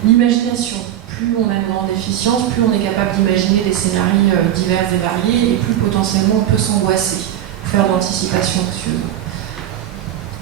L'imagination. Plus on a une grande efficience, plus on est capable d'imaginer des scénarios divers et variés, et plus potentiellement on peut s'angoisser, faire de l'anticipation anxieuse.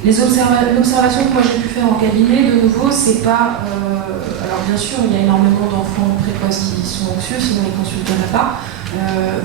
L'observation que moi j'ai pu faire en cabinet, de nouveau, c'est pas... alors bien sûr, il y a énormément d'enfants précoces qui sont anxieux, sinon ils ne consulteraient pas,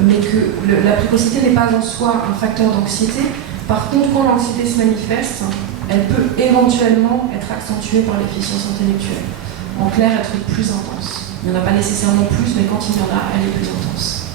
mais que la précocité n'est pas en soi un facteur d'anxiété. Par contre, quand l'anxiété se manifeste, elle peut éventuellement être accentuée par l'efficience intellectuelle. En clair, être plus intense. Il n'y en a pas nécessairement plus, mais quand il y en a, elle est plus intense.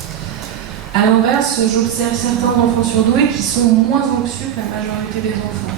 A l'inverse, j'observe certains enfants surdoués qui sont moins anxieux que la majorité des enfants.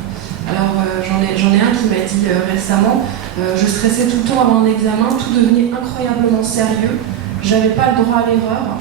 Alors j'en ai un qui m'a dit récemment, je stressais tout le temps avant un examen, tout devenait incroyablement sérieux, j'avais pas le droit à l'erreur,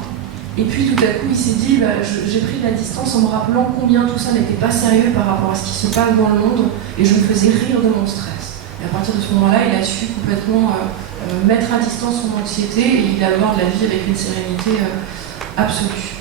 et puis tout à coup il s'est dit, j'ai pris de la distance en me rappelant combien tout ça n'était pas sérieux par rapport à ce qui se passe dans le monde, et je me faisais rire de mon stress. Et à partir de ce moment-là, il a su complètement mettre à distance son anxiété, et il a voir de la vie avec une sérénité absolue.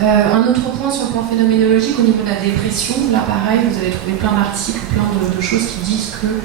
Un autre point sur le plan phénoménologique au niveau de la dépression, là pareil, vous allez trouver plein d'articles, plein de choses qui disent que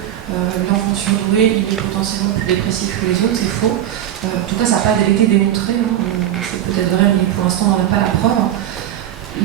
l'enfant surdoué, il est potentiellement plus dépressif que les autres, c'est faux. En tout cas, ça n'a pas été démontré, hein. C'est peut-être vrai, mais pour l'instant, on n'en a pas la preuve.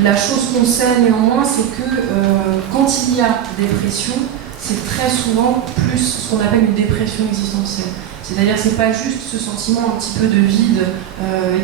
La chose qu'on sait néanmoins, c'est que quand il y a dépression, c'est très souvent plus ce qu'on appelle une dépression existentielle. C'est-à-dire que ce n'est pas juste ce sentiment un petit peu de vide,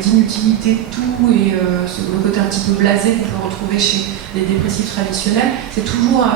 d'inutilité de tout et le côté un petit peu blasé qu'on peut retrouver chez les dépressifs traditionnels. C'est toujours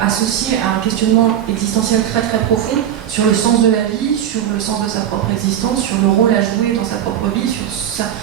associé à un questionnement existentiel très très profond sur le sens de la vie, sur le sens de sa propre existence, sur le rôle à jouer dans sa propre vie, sur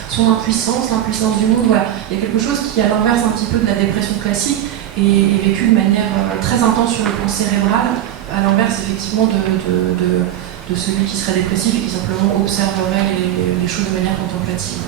son impuissance, l'impuissance du monde. Voilà. Il y a quelque chose qui, à l'inverse un petit peu de la dépression classique, est vécu de manière très intense sur le plan cérébral, à l'inverse effectivement de celui qui serait dépressif et qui simplement observerait les choses de manière contemplative.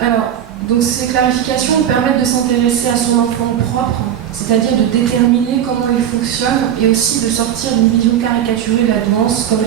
Alors, donc ces clarifications permettent de s'intéresser à son enfant propre, c'est-à-dire de déterminer comment il fonctionne et aussi de sortir d'une vision caricaturée de la douance comme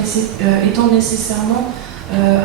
étant nécessairement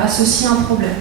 associée à un problème.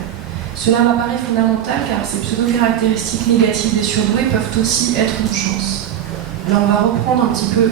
Cela m'apparaît fondamental car ces pseudo-caractéristiques négatives des surdoués peuvent aussi être une chance. Alors on va reprendre un petit peu.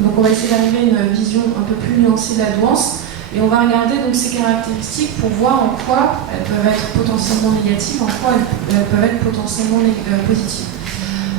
Donc on va essayer d'arriver à une vision un peu plus nuancée de la douance. Et on va regarder donc ces caractéristiques pour voir en quoi elles peuvent être potentiellement négatives, en quoi elles peuvent être potentiellement positives.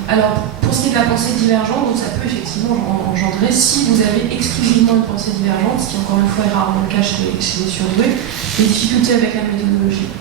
Alors, pour ce qui est de la pensée divergente, donc ça peut effectivement engendrer, si vous avez exclusivement une pensée divergente, ce qui encore une fois est rarement le cas chez les surdoués, des difficultés avec la méthodologie.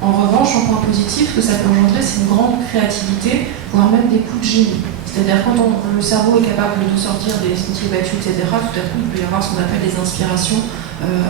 En revanche, en point positif, ce que ça peut engendrer, c'est une grande créativité, voire même des coups de génie. C'est-à-dire quand le cerveau est capable de sortir des sentiers battus, etc., tout à coup, il peut y avoir ce qu'on appelle des inspirations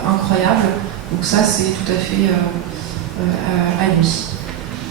incroyables. Donc ça, c'est tout à fait admis.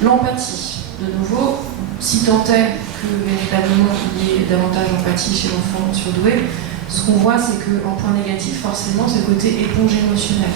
L'empathie, de nouveau, si tant est que véritablement il y ait davantage d'empathie chez l'enfant surdoué, ce qu'on voit, c'est qu'en point négatif, forcément, c'est le côté éponge émotionnelle.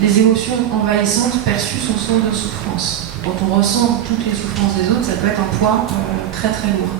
Les émotions envahissantes perçues sont sources de souffrance. Quand on ressent toutes les souffrances des autres, ça peut être un poids très très lourd.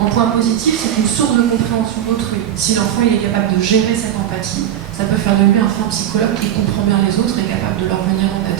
En point positif, c'est une source de compréhension d'autrui. Si l'enfant est capable de gérer cette empathie, ça peut faire de lui un fin psychologue qui comprend bien les autres et est capable de leur venir en aide.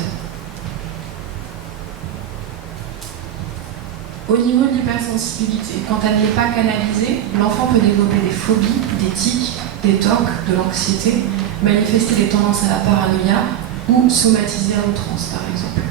Au niveau de l'hypersensibilité, quand elle n'est pas canalisée, l'enfant peut développer des phobies, des tics, des tocs, de l'anxiété, manifester des tendances à la paranoïa ou somatiser à outrance, par exemple.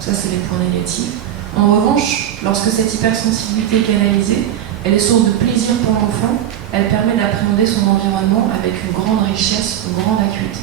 Ça, c'est les points négatifs. En revanche, lorsque cette hypersensibilité est canalisée, elle est source de plaisir pour l'enfant, elle permet d'appréhender son environnement avec une grande richesse, une grande acuité.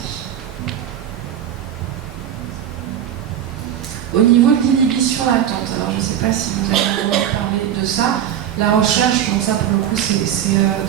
Au niveau de l'inhibition latente, alors je ne sais pas si vous avez entendu parler de ça, la recherche, donc ça pour le coup c'est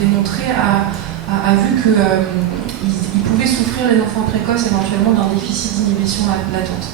démontré, a vu qu'ils pouvaient souffrir les enfants précoces éventuellement d'un déficit d'inhibition latente.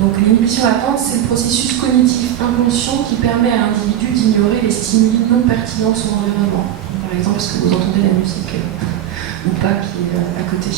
Donc l'inhibition latente, c'est le processus cognitif inconscient qui permet à l'individu d'ignorer les stimuli non pertinents de son environnement. Par exemple, est-ce que vous entendez la musique ou pas qui est à côté.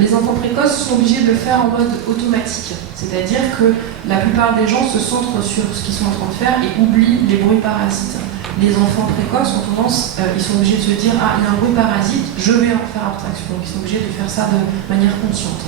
Les enfants précoces sont obligés de le faire en mode automatique, c'est-à-dire que la plupart des gens se centrent sur ce qu'ils sont en train de faire et oublient les bruits parasites. Les enfants précoces ont tendance, ils sont obligés de se dire « Ah, il y a un bruit parasite, je vais en faire abstraction ». Donc ils sont obligés de faire ça de manière consciente.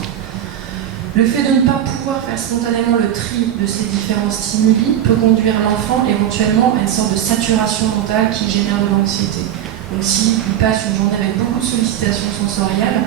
Le fait de ne pas pouvoir faire spontanément le tri de ces différents stimuli peut conduire l'enfant éventuellement à une sorte de saturation mentale qui génère de l'anxiété. Donc s'il passe une journée avec beaucoup de sollicitations sensorielles,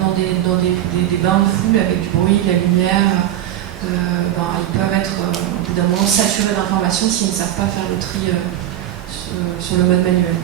dans des bains de foule avec du bruit, de la lumière, ils peuvent être au bout d'un moment saturés d'informations s'ils ne savent pas faire le tri sur le mode manuel.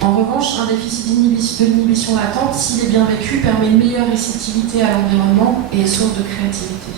En revanche, un déficit d'inhibition latente, s'il est bien vécu, permet une meilleure réceptivité à l'environnement et est source de créativité.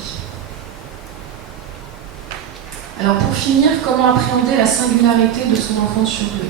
Alors pour finir, comment appréhender la singularité de son enfant surdoué ?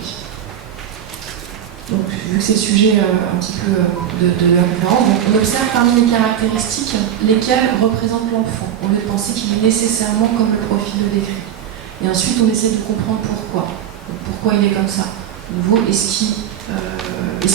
Donc, vu que c'est le sujet un petit peu de la conférence, on observe parmi les caractéristiques lesquelles représentent l'enfant, au lieu de penser qu'il est nécessairement comme le profil le décrit. Et ensuite, on essaie de comprendre pourquoi. Donc, pourquoi il est comme ça. De nouveau, est-ce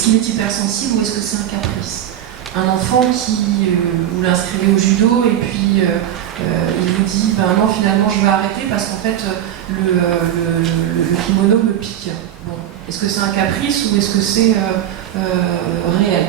qu'il est hypersensible ou est-ce que c'est un caprice ? Un enfant qui, vous l'inscrivez au judo et puis il vous dit non, finalement je vais arrêter parce qu'en fait le kimono me pique. Bon, est-ce que c'est un caprice ou est-ce que c'est réel ?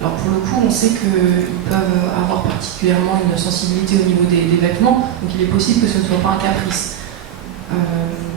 Alors pour le coup, on sait qu'ils peuvent avoir particulièrement une sensibilité au niveau des vêtements, donc il est possible que ce ne soit pas un caprice.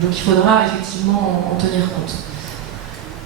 Donc il faudra effectivement en tenir compte.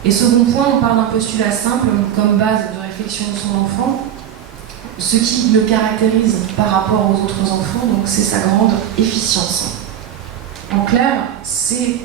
Et second point, on parle d'un postulat simple comme base de réflexion de son enfant. Ce qui le caractérise par rapport aux autres enfants, donc c'est sa grande efficience. En clair, c'est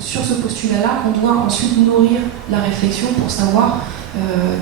sur ce postulat-là qu'on doit ensuite nourrir la réflexion pour savoir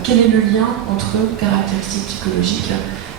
quel est le lien entre caractéristiques psychologiques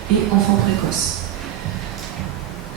et enfant précoce.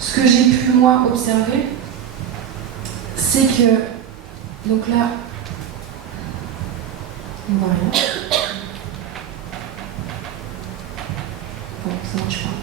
Ce que j'ai pu, moi, observer, c'est que, donc là, on voit rien. Bon, ça marche pas.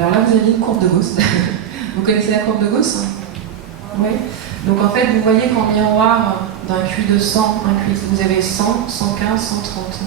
Alors là, vous avez une courbe de Gauss. Vous connaissez la courbe de Gauss ? Oui. Donc en fait, vous voyez qu'en miroir d'un QI de 100, vous avez 100, 115, 130.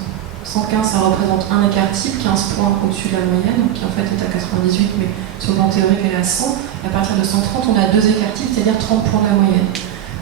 115, ça représente un écart type, 15 points au-dessus de la moyenne, qui en fait est à 98, mais sur le plan théorique elle est à 100. Et à partir de 130, on a 2 écarts types, c'est-à-dire 30 points de la moyenne.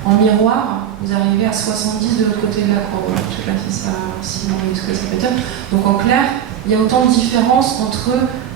En miroir, vous arrivez à 70 de l'autre côté de la courbe. Je ne sais pas si vous voyez ce que ça veut dire. Donc en clair, il y a autant de différence entre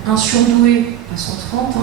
un surdoué à 130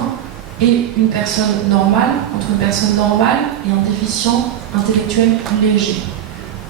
et une personne normale, entre une personne normale et un déficient intellectuel léger.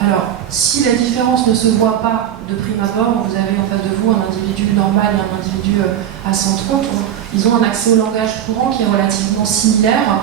Alors, si la différence ne se voit pas de prime abord, vous avez en face de vous un individu normal et un individu à 130, ils ont un accès au langage courant qui est relativement similaire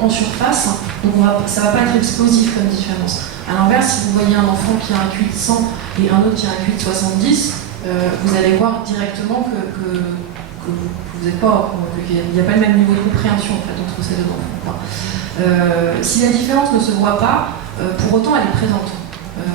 en surface, donc ça ne va pas être explosif comme différence. A l'inverse, si vous voyez un enfant qui a un QI de 100 et un autre qui a un QI de 70, vous allez voir directement que vous n'êtes pas, qu'il n'y a pas le même niveau de compréhension en fait, entre ces deux enfants. Si la différence ne se voit pas, pour autant elle est présente.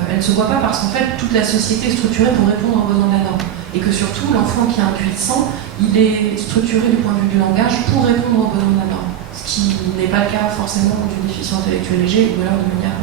Elle ne se voit pas parce qu'en fait toute la société est structurée pour répondre aux besoins de la norme. Et que surtout l'enfant qui a un QI de 100, il est structuré du point de vue du langage pour répondre aux besoins de la norme. Ce qui n'est pas le cas forcément du déficient intellectuel léger ou alors de manière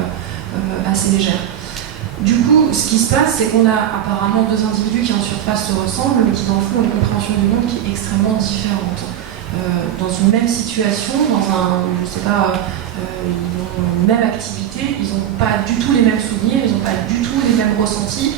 assez légère. Du coup, ce qui se passe, c'est qu'on a apparemment 2 individus qui en surface se ressemblent, mais qui dans le fond ont une compréhension du monde qui est extrêmement différente. Dans une même situation, dans je sais pas, ils ont une même activité, ils n'ont pas du tout les mêmes souvenirs, ils n'ont pas du tout les mêmes ressentis.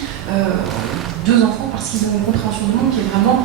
2 enfants parce qu'ils ont une compréhension du monde qui est vraiment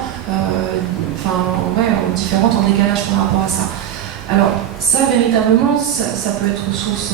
différente, en décalage par rapport à ça. Alors ça, véritablement, ça peut être source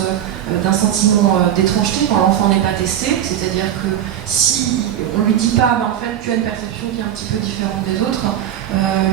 d'un sentiment d'étrangeté quand l'enfant n'est pas testé, c'est-à-dire que si on ne lui dit pas, en fait, tu as une perception qui est un petit peu différente des autres,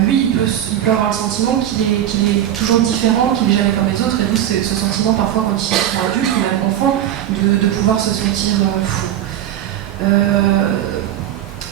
lui, il peut avoir le sentiment qu'il est toujours différent, qu'il n'est jamais comme les autres, et d'où ce sentiment parfois quand il est adulte ou même enfant, de pouvoir se sentir fou.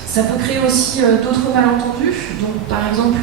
Ça peut créer aussi d'autres malentendus. Donc, par exemple,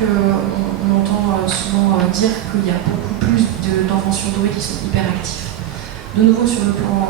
on entend souvent dire qu'il y a beaucoup plus d'enfants surdoués qui sont hyperactifs. De nouveau, sur le plan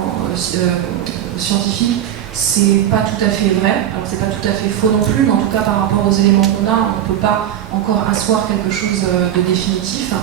scientifique, c'est pas tout à fait vrai. Alors, c'est pas tout à fait faux non plus, mais en tout cas, par rapport aux éléments qu'on a, on ne peut pas encore asseoir quelque chose de définitif.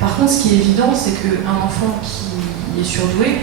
Par contre, ce qui est évident, c'est qu'un enfant qui est surdoué,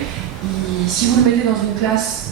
si vous le mettez dans une classe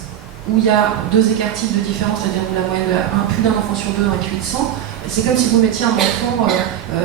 où il y a 2 écarts types de différence, c'est-à-dire la moyenne plus d'un enfant sur 2, un QI de 100, c'est comme si vous mettiez un enfant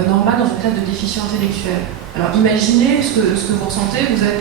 normal dans une classe de déficient intellectuel. Alors imaginez ce que vous ressentez, vous avez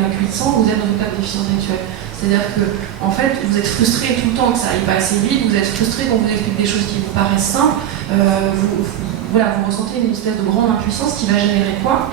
un QI de 100, vous êtes dans une classe de déficient intellectuel. C'est-à-dire que, en fait, vous êtes frustré tout le temps que ça aille pas assez vite, vous êtes frustré quand vous explique des choses qui vous paraissent simples, vous ressentez une espèce de grande impuissance qui va générer quoi?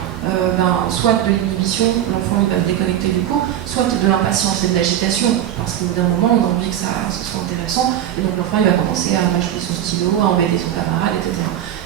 Soit de l'inhibition, l'enfant il va se déconnecter du cours, soit de l'impatience et de l'agitation, parce qu'au bout d'un moment on a envie que ce soit intéressant, et donc l'enfant il va commencer à mâcher son stylo, à embêter son camarade, etc.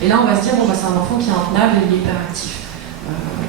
Et là on va se dire, c'est un enfant qui est intenable et il est hyperactif.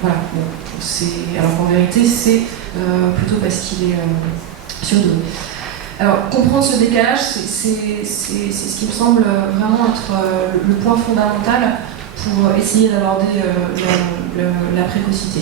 Alors qu'en vérité c'est plutôt parce qu'il est surdoué. Alors, comprendre ce décalage, c'est ce qui me semble vraiment être le point fondamental pour essayer d'aborder la précocité.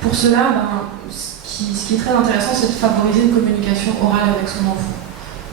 Pour cela, ce qui est très intéressant, c'est de favoriser une communication orale avec son enfant.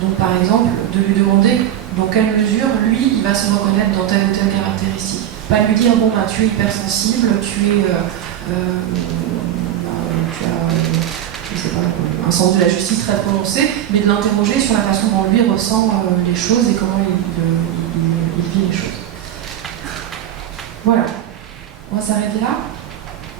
Donc, par exemple, de lui demander dans quelle mesure, lui, il va se reconnaître dans telle ou telle caractéristique. Pas lui dire, tu es hypersensible, tu as un sens de la justice très prononcé, mais de l'interroger sur la façon dont lui ressent les choses et comment il vit les choses. Voilà. On va s'arrêter là.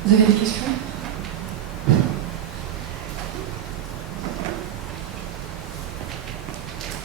Vous avez des questions ?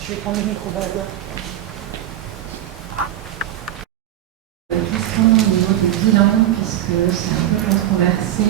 Je vais prendre le micro, Question au niveau des bilans, puisque c'est un peu controversé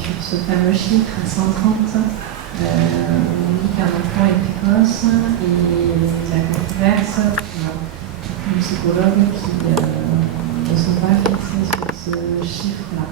sur ce fameux chiffre à 130. On dit qu'un enfant est précoce et la controverse, les psychologues qui ne sont pas fixés sur ce chiffre-là.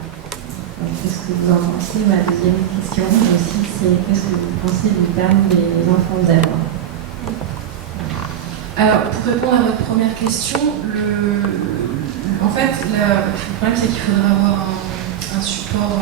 Qu'est-ce que vous en pensez? Ma deuxième question aussi, c'est qu'est-ce que vous pensez du terme des enfants zèbres? Alors, pour répondre à votre première question, en fait, le problème c'est qu'il faudrait avoir un support.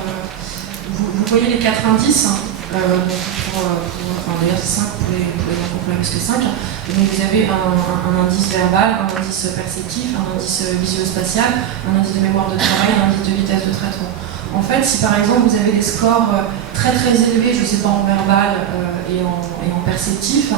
Vous voyez les 4 indices, d'ailleurs c'est 5 pour les enfants plus que 5. Donc vous avez un indice verbal, un indice perceptif, un indice visuospatial, un indice de mémoire de travail, un indice de vitesse de traitement. En fait, si par exemple vous avez des scores très très élevés, je ne sais pas, en verbal et en perceptif,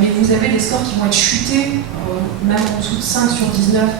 mais vous avez des scores qui vont être chutés, même en dessous de 5 sur 19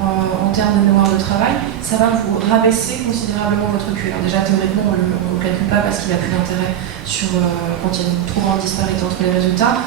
en termes de mémoire de travail, ça va vous rabaisser considérablement votre QI. Alors déjà, théoriquement, on ne le calcule pas parce qu'il n'a plus d'intérêt quand il y a une trop grande disparité entre les résultats,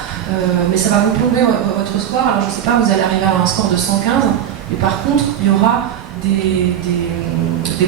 mais ça va vous plomber votre score. Alors je ne sais pas, vous allez arriver à un score de 115, mais par contre, il y aura des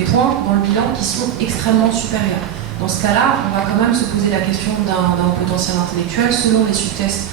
points dans le bilan qui sont extrêmement supérieurs. Dans ce cas-là, on va quand même se poser la question d'un potentiel intellectuel selon les subtests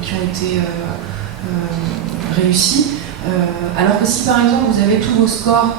qui ont été réussis. Alors que si par exemple vous avez tous vos scores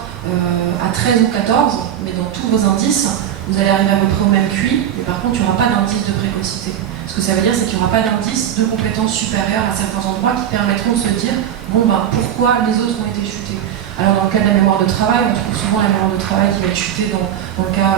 à 13 ou 14, mais dans tous vos indices, vous allez arriver à peu près au même QI, mais par contre il n'y aura pas d'indice de précocité. Ce que ça veut dire, c'est qu'il n'y aura pas d'indice de compétences supérieures à certains endroits qui permettront de se dire bon ben pourquoi les autres ont été chutés. Alors dans le cas de la mémoire de travail, on trouve souvent la mémoire de travail qui va être chutée dans le cas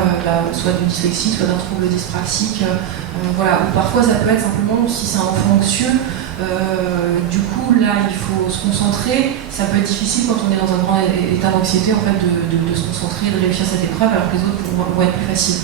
soit d'une dyslexie, soit d'un trouble dyspraxique, voilà. Ou parfois ça peut être simplement si c'est un enfant anxieux. Du coup, là, il faut se concentrer. Ça peut être difficile quand on est dans un grand état d'anxiété, en fait, de se concentrer, de réussir cette épreuve, alors que les autres vont être plus faciles.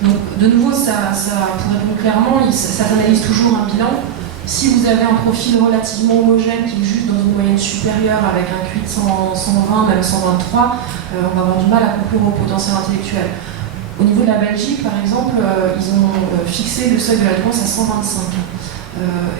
Donc, de nouveau, pour répondre clairement, ça s'analyse toujours un bilan. Si vous avez un profil relativement homogène qui est juste dans une moyenne supérieure avec un QI de 120, même 123, on va avoir du mal à conclure au potentiel intellectuel. Au niveau de la Belgique, par exemple, ils ont fixé le seuil de la dépense à 125.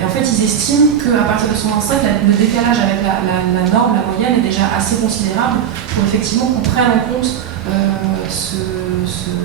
Et en fait, ils estiment qu'à partir de 125, le décalage avec la norme, la moyenne, est déjà assez considérable pour effectivement qu'on prenne en compte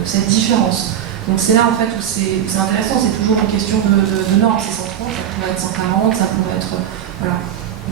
cette différence. Donc c'est là en fait où c'est intéressant, c'est toujours une question de norme, c'est 130, ça pourrait être 140, ça pourrait être... Voilà.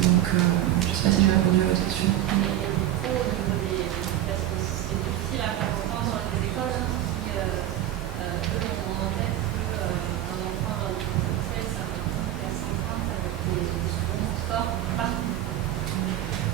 Donc je ne sais pas si j'ai répondu à votre question.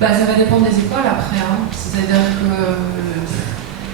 Ça va dépendre des écoles après, hein. C'est-à-dire que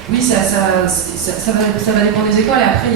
oui, ça va dépendre des écoles. Et après,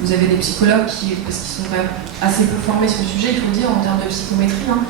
vous avez des psychologues parce qu'ils sont quand même assez peu formés sur le sujet, il faut dire, en termes de psychométrie. Hein.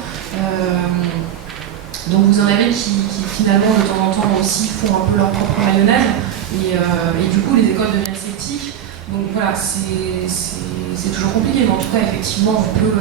Donc vous en avez qui finalement de temps en temps aussi font un peu leur propre mayonnaise. Et du coup, les écoles deviennent sceptiques. Donc voilà, c'est toujours compliqué, mais en tout cas, effectivement, on peut,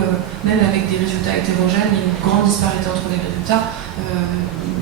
même avec des résultats hétérogènes et une grande disparité entre les résultats,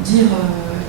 dire,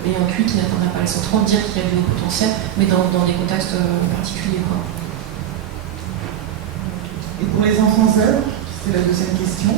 et un QI qui n'atteindrait pas les 130, dire qu'il y a du haut potentiel, mais dans des contextes particuliers. Quoi. Et pour les enfants seuls, c'est la deuxième question.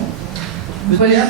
Voilà,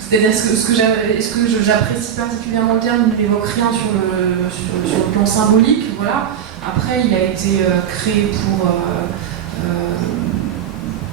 c'est-à-dire est-ce que j'apprécie particulièrement le terme, il n'évoque rien sur le plan symbolique, voilà. Après, il a été créé pour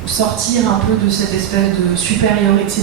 sortir un peu de cette espèce de supériorité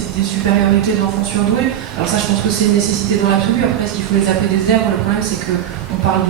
de l'enfant surdoué. Alors ça, je pense que c'est une nécessité dans l'absolu. Après, est-ce qu'il faut les appeler des herbes? Le problème, c'est qu'on parle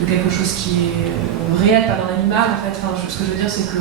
de quelque chose qui est réel, pas d'un animal, en fait. Enfin, ce que je veux dire, c'est que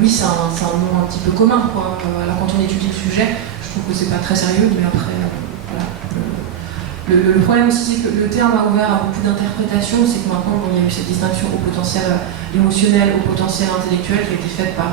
oui, c'est un nom un petit peu commun, quoi. Alors quand on étudie le sujet, je trouve que c'est pas très sérieux, mais après, voilà. Le problème aussi, c'est que le terme a ouvert à beaucoup d'interprétations. C'est que maintenant, il y a eu cette distinction au potentiel émotionnel, au potentiel intellectuel qui a été faite par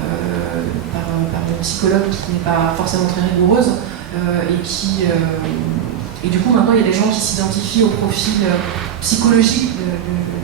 une psychologue qui n'est pas forcément très rigoureuse et du coup, maintenant, il y a des gens qui s'identifient au profil psychologique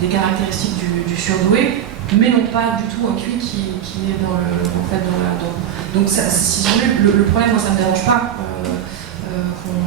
des caractéristiques du surdoué, mais non pas du tout un QI qui est donc ça, si vous voulez, le problème, moi, ça ne me dérange pas.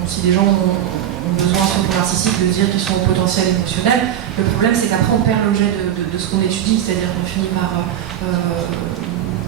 Si des gens ont besoin sur le plan narcissique de dire qu'ils sont au potentiel émotionnel, le problème c'est qu'après on perd l'objet de ce qu'on étudie, c'est-à-dire qu'on finit par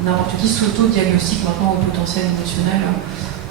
n'importe qui s'auto-diagnostique maintenant au potentiel émotionnel.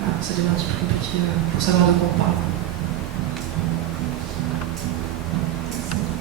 Voilà, ça devient un petit peu compliqué pour savoir de quoi on parle.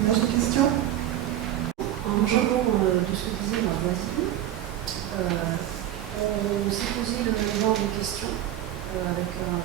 Une autre question? En rejoignant de ce que disait ma voisine, on s'est posé le même genre de questions avec un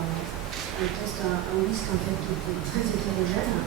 test, un risque en fait, qui était très hétérogène,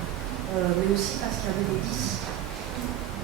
mais aussi parce qu'il y avait des 10.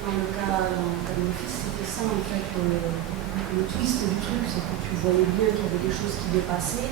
Dans le cas de mon fils, c'était ça en fait, le twist du truc, c'est que tu voyais bien qu'il y avait des choses qui dépassaient.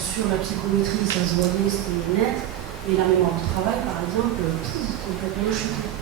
Sur la psychométrie, ça se voyait, c'était net, et la mémoire de travail, par exemple, complètement chuté.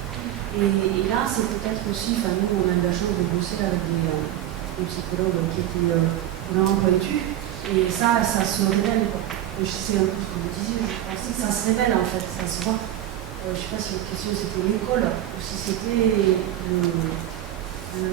Et là, c'est peut-être aussi, nous, on a eu la chance de bosser avec des psychologues qui étaient vraiment pointus, et ça se révèle, quoi. Je sais un peu ce que vous disiez, je pensais que ça se révèle en fait, ça se voit. Je ne sais pas si votre question c'était l'école ou si c'était le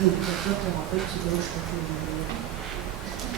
rééducateur, thérapeute, psychologue, je sais pas comment.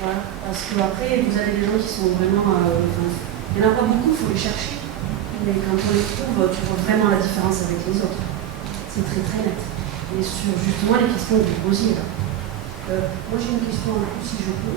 Voilà, parce qu'après, vous avez des gens qui sont vraiment... il n'y en a pas beaucoup, il faut les chercher. Mais quand on les trouve, tu vois vraiment la différence avec les autres. C'est très très net. Et sur justement les questions que vous posiez là. Moi j'ai une question en plus si je peux.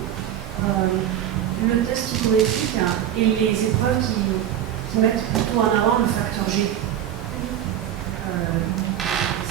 Le test psychométrique et les épreuves qui mettent plutôt en avant le facteur G.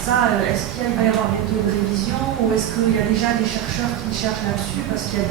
Est-ce qu'il va y avoir bientôt une révision ou est-ce qu'il y a déjà des chercheurs qui cherchent là-dessus parce qu'il y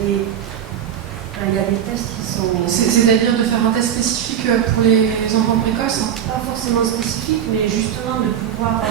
a des tests qui sont... C'est-à-dire de faire un test spécifique pour les enfants précoces, hein. Pas forcément spécifique, mais justement de pouvoir,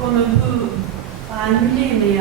comme un peu, pas annuler, mais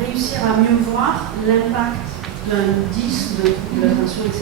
réussir à mieux voir l'impact d'un 10, de l'attention, etc.,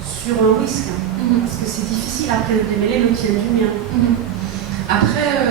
sur un risque. Parce que c'est difficile après de démêler le tien du mien. Après,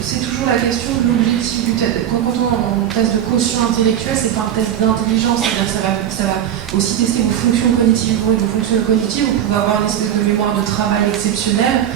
c'est toujours la question de l'objectif du test. Quand on teste de quotient intellectuel, c'est pas un test d'intelligence, c'est-à-dire que ça va aussi tester vos fonctions cognitives. Vos fonctions cognitives, vous pouvez avoir une espèce de mémoire de travail exceptionnelle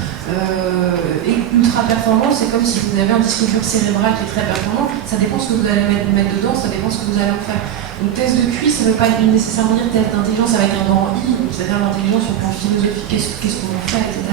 et ultra performant. C'est comme si vous avez un disque dur cérébral qui est très performant. Ça dépend ce que vous allez mettre dedans, ça dépend ce que vous allez en faire. Donc test de QI, ça ne veut pas nécessairement dire test d'intelligence avec un grand I, c'est-à-dire l'intelligence sur le plan philosophique, qu'est-ce qu'on en fait, etc.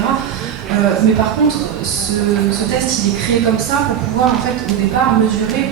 Mais par contre, ce test, il est créé comme ça pour pouvoir, en fait, au départ, mesurer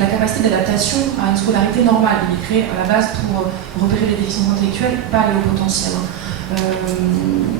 la capacité d'adaptation à une scolarité normale. Il est créé à la base pour repérer les déficiences intellectuelles, pas aller au potentiel.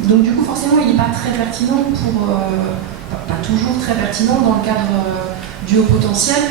Donc du coup, forcément, il n'est pas très pertinent pas toujours très pertinent dans le cadre du haut potentiel.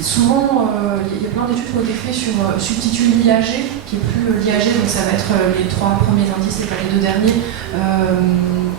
Souvent, il y a plein d'études qui ont été faites sur substitut l'IAG, qui est plus l'IAG, donc ça va être les 3 premiers indices et pas les 2 derniers,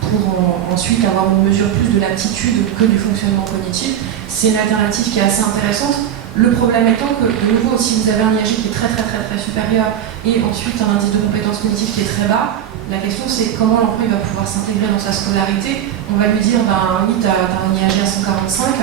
pour ensuite avoir une mesure plus de l'aptitude que du fonctionnement cognitif. C'est une alternative qui est assez intéressante. Le problème étant que, de nouveau, si vous avez un IAG qui est très supérieur et ensuite un indice de compétence cognitive qui est très bas, la question c'est comment l'enfant va pouvoir s'intégrer dans sa scolarité. On va lui dire, oui, tu as un IAG à 145,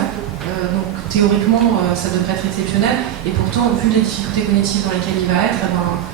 donc théoriquement ça devrait être exceptionnel, et pourtant vu les difficultés cognitives dans lesquelles il va être,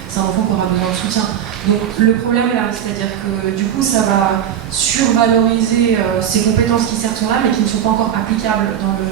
c'est un enfant qui aura besoin de soutien. Donc le problème est là, c'est-à-dire que du coup ça va survaloriser ces compétences qui certes sont là mais qui ne sont pas encore applicables dans le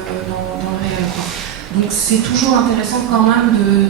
réel, quoi. Donc c'est toujours intéressant quand même de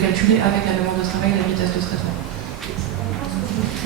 calculer avec la demande de travail la vitesse de traitement.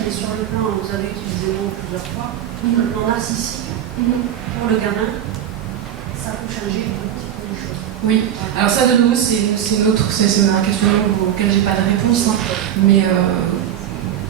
Et sur le plan, vous avez utilisé le mot plusieurs fois, le plan narcissique pour le gamin, ça peut changer un petit peu les choses. Oui, alors ça de nouveau c'est un questionnement auquel j'ai pas de réponse, hein, mais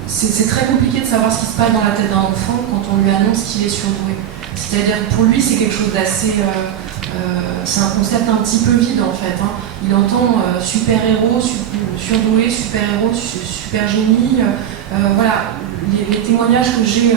c'est très compliqué de savoir ce qui se passe dans la tête d'un enfant quand on lui annonce qu'il est surdoué. C'est-à-dire que pour lui c'est quelque chose d'assez... c'est un concept un petit peu vide en fait, hein. Il entend super-héros, surdoué, super-héros, super-génie. Voilà, les témoignages que j'ai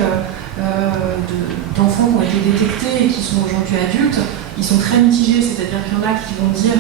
d'enfants qui ont été détectés et qui sont aujourd'hui adultes, ils sont très mitigés, c'est-à-dire qu'il y en a qui vont dire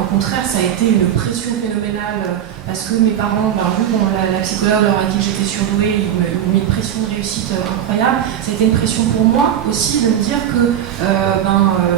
au contraire ça a été une pression phénoménale parce que mes parents, vu que la psychologue leur a dit que j'étais surdouée, ils m'ont mis une pression de réussite incroyable. Ça a été une pression pour moi aussi de me dire que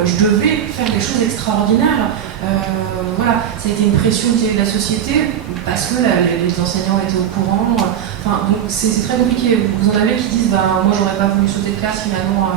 je devais faire des choses extraordinaires. Voilà, ça a été une pression de la société parce que les enseignants étaient au courant. Donc c'est très compliqué. Vous en avez qui disent moi j'aurais pas voulu sauter de classe finalement.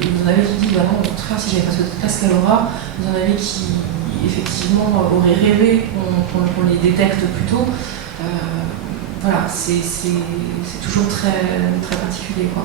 Vous en avez qui disent non, au contraire, si j'avais pas sauté de classe, quelle horreur. Vous en avez qui effectivement auraient rêvé qu'on les détecte plus tôt. Voilà, c'est toujours très particulier, quoi.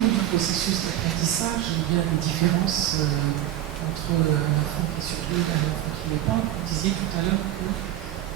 Du processus d'apprentissage, il y a des différences entre un enfant qui est surdoué et un enfant qui ne l'est pas. Vous disiez tout à l'heure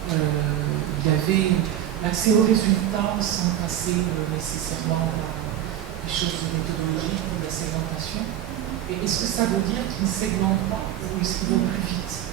qu'il y avait l'accès aux résultats sans passer nécessairement par les choses méthodologiques ou la segmentation. Et est-ce que ça veut dire qu'ils ne segmentent pas ou est-ce qu'ils vont plus vite?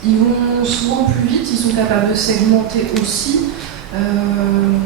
Ils vont souvent plus vite, ils sont capables de segmenter aussi. Une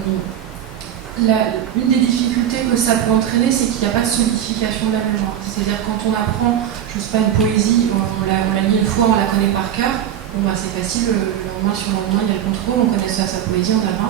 des difficultés que ça peut entraîner, c'est qu'il n'y a pas de solidification de la mémoire. C'est-à-dire quand on apprend, je ne sais pas, une poésie, on l'a lit une fois, on la connaît par cœur. C'est facile, le lendemain sur le lendemain, il y a le contrôle, on connaît sa poésie, on a 20.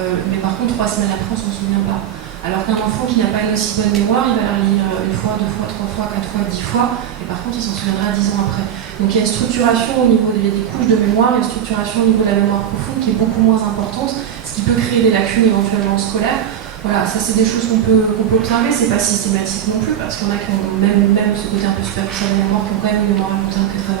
Mais par contre, 3 semaines après, on ne s'en souvient pas. Alors qu'un enfant qui n'a pas une aussi bonne mémoire, il va la lire 1 fois, 2 fois, 3 fois, 4 fois, 10 fois, et par contre, il s'en souviendra 10 ans après. Donc il y a une structuration au niveau des couches de mémoire, une structuration au niveau de la mémoire profonde qui est beaucoup moins importante, ce qui peut créer des lacunes éventuellement scolaires. Voilà, ça c'est des choses qu'on peut observer, c'est pas systématique non plus, parce qu'il y en a qui ont même ce côté un peu superficiel de la mémoire, qui ont quand même une mémoire à long terme qui est très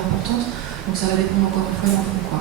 importante, donc ça va dépendre encore une fois de l'enfant, quoi.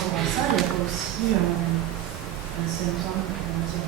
Dans ça, il y a aussi un symptôme, on va dire,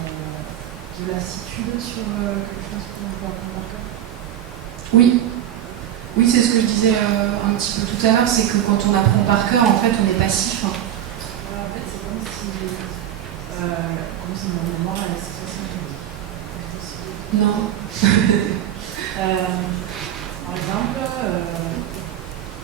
de lassitude sur quelque chose qu'on peut apprendre par cœur. Oui. Oui, c'est ce que je disais un petit peu tout à l'heure, c'est que quand on apprend par cœur, en fait, on est passif. En fait, c'est comme si mon mémoire allait se passer. Non. Par exemple,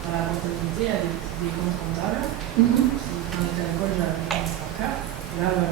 dans la comptabilité, il y a des comptes comptables qui, quand on était à l'école, j'avais appris par cœur. Et là, à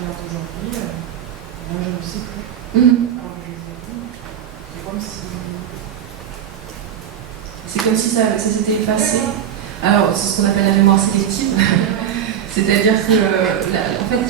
l'heure d'aujourd'hui, moi, je ne sais plus. Alors que je les ai plus. C'est comme si... C'est comme si ça s'était effacé. Alors, c'est ce qu'on appelle la mémoire sélective. C'est-à-dire que, en fait,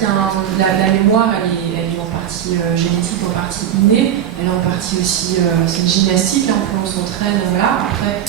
la mémoire, elle est en partie génétique, en partie innée. Elle est en partie aussi, c'est une gymnastique, hein, plus on s'entraîne, voilà. Après,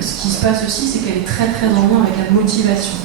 ce qui se passe aussi, c'est qu'elle est très très en lien avec la motivation.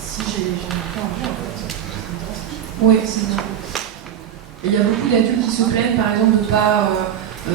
Si j'ai pas envie, en fait, ça m'intéresse plus. Oui, c'est bien. Et il y a beaucoup d'adultes qui se plaignent, par exemple, de ne pas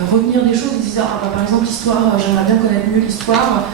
retenir des choses, ils disent par exemple l'histoire, j'aimerais bien connaître mieux l'histoire,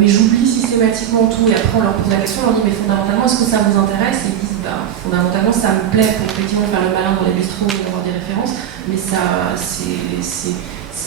mais j'oublie systématiquement tout, et après on leur pose la question, on leur dit mais fondamentalement est-ce que ça vous intéresse, et ils disent fondamentalement ça me plaît pour effectivement faire le malin dans les bistrots et avoir des références, mais ça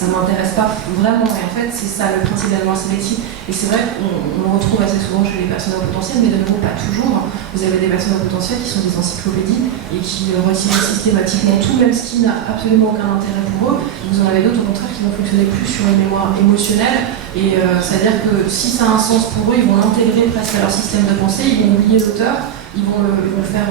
m'intéresse pas vraiment, et en fait c'est ça le principe de la mémoire sélective, et c'est vrai qu'on le retrouve assez souvent chez les personnes au potentiel, mais de nouveau pas toujours. Vous avez des personnes au potentiel qui sont des encyclopédies et qui retiennent systématiquement tout, même ce qui n'a absolument aucun intérêt pour eux. Vous en avez d'autres au contraire qui vont fonctionner plus sur une mémoire émotionnelle, et c'est-à-dire que si ça a un sens pour eux, ils vont l'intégrer presque à leur système de pensée, ils vont oublier l'auteur, ils vont faire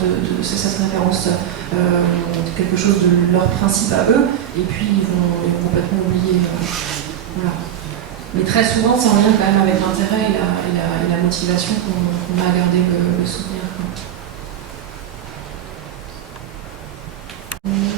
de cette référence quelque chose de leur principe à eux, et puis ils vont complètement oublier. Voilà. Mais très souvent, c'est en lien quand même avec l'intérêt et la motivation qu'on a à garder le souvenir.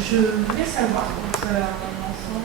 Je voulais savoir, donc un enfant,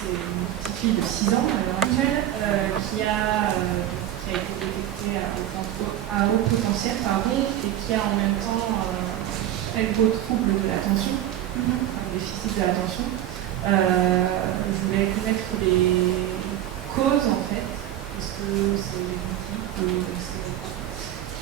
c'est une petite fille de 6 ans à l'heure actuelle, qui a été détectée à haut potentiel, et qui a en même temps très gros troubles de l'attention, un déficit de l'attention. Je voulais connaître les causes en fait. Est-ce que c'est génétique ou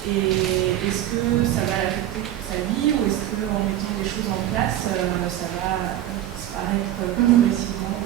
et est-ce que ça va l'affecter toute sa vie, ou est-ce qu'en mettant des choses en place, ça va disparaître progressivement?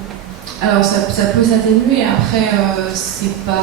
Alors ça peut s'atténuer, après c'est pas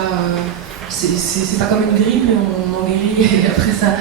comme une grippe, on en guérit et après ça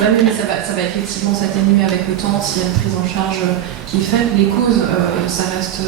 va mieux, mais ça va effectivement s'atténuer avec le temps s'il y a une prise en charge qui est faite. Les causes, ça reste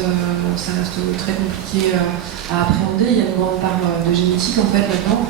très compliqué à appréhender. Il y a une grande part de génétique en fait là-dedans.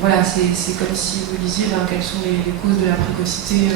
Voilà, c'est comme si vous disiez quelles sont les causes de la précocité.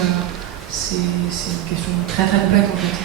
C'est une question très très complexe en fait.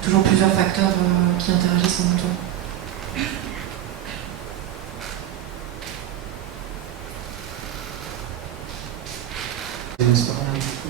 Toujours plusieurs facteurs qui interagissent en même temps.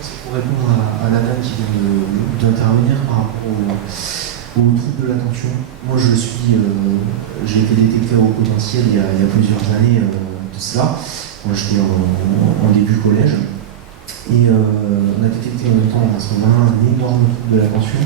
C'est pour répondre à la dame qui vient d'intervenir par rapport au trouble de l'attention. Moi, j'ai été détecté au potentiel il y a plusieurs années de cela. Moi, j'étais en début collège. Et on a détecté en même temps à ce moment-là un énorme trouble de l'attention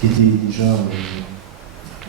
qui était déjà,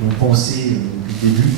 on pensait depuis le début,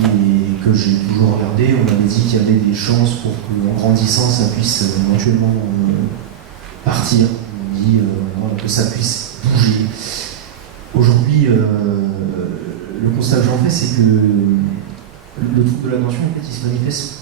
et que j'ai toujours regardé. On avait dit qu'il y avait des chances pour qu'en grandissant, ça puisse éventuellement partir. On dit que ça puisse bouger. Aujourd'hui, le constat que j'en fais, c'est que le trouble de l'attention, en fait, il se manifeste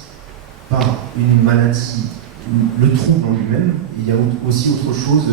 par une maladie, le trouble en lui-même. Il y a aussi autre chose.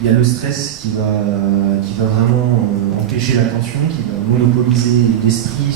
Il y a le stress qui va vraiment empêcher l'attention, qui va monopoliser l'esprit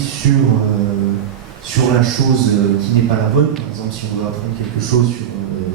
sur la chose qui n'est pas la bonne. Par exemple, si on veut apprendre quelque chose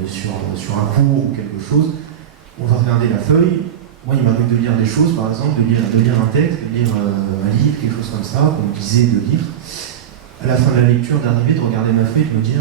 sur un cours ou quelque chose, on va regarder la feuille. Moi, il m'arrive de lire des choses, par exemple, de lire un texte, de lire un livre, quelque chose comme ça, qu'on me disait de lire. À la fin de la lecture, d'arriver, de regarder ma feuille, de me dire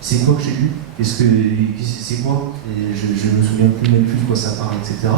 c'est quoi que j'ai lu, c'est quoi, et je me souviens plus même plus de quoi ça parle, etc.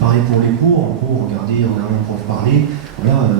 Pareil pour les cours, en cours, regarder mon prof parler, voilà,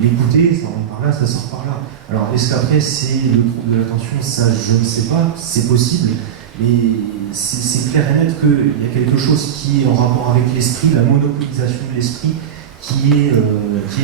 l'écouter, ça rentre par là, ça sort par là. Alors est-ce qu'après c'est le trouble de l'attention? Ça je ne sais pas, c'est possible, mais c'est clair et net qu'il y a quelque chose qui est en rapport avec l'esprit, la monopolisation de l'esprit, qui est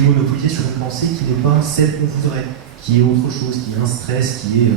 monopolisée sur une pensée qui n'est pas celle qu'on voudrait, qui est autre chose, qui est un stress, qui est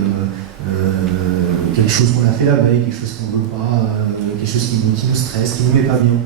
quelque chose qu'on a fait la veille, quelque chose qu'on ne veut pas, quelque chose qui nous stresse, qui ne nous met pas bien.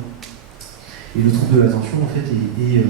Et le trouble de l'attention, en fait, est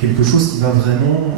quelque chose qui va vraiment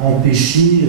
empêcher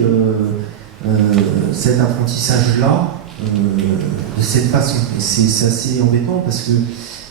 cet apprentissage-là de cette façon. Et c'est assez embêtant parce que,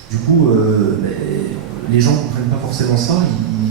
du coup, les gens ne comprennent pas forcément ça.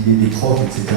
Les profs, etc.,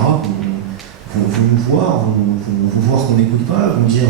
vont nous voir, vont voir qu'on n'écoute pas, vont dire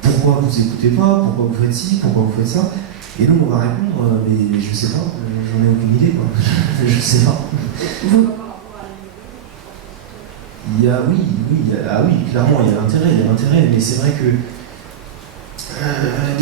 pourquoi vous n'écoutez pas, pourquoi vous faites ci, pourquoi vous faites ça. Et nous, on va répondre, mais je sais pas, j'en ai aucune idée, quoi. Je sais pas. Oui, clairement, il y a l'intérêt, mais c'est vrai que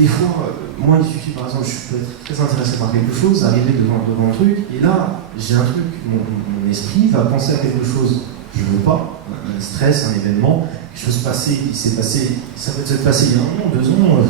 des fois, moi, il suffit, par exemple, je peux être très intéressé par quelque chose, arriver devant un truc, et là, j'ai un truc, mon esprit va penser à quelque chose que je veux pas, un stress, un événement, quelque chose passé, qui s'est passé, ça peut être passé il y a 1 an, 2 ans,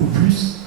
ou plus.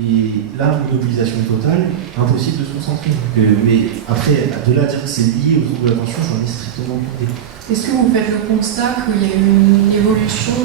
Et là, mobilisation totale, impossible de se concentrer. Mais après, de là à dire que c'est lié au trouble de l'attention, j'en ai strictement aucune idée. Est-ce que vous faites le constat qu'il y a eu une évolution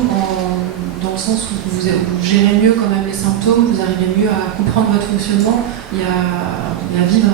dans le sens où vous gérez mieux quand même les symptômes, vous arrivez mieux à comprendre votre fonctionnement et à vivre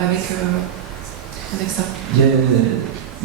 avec ça? Il y a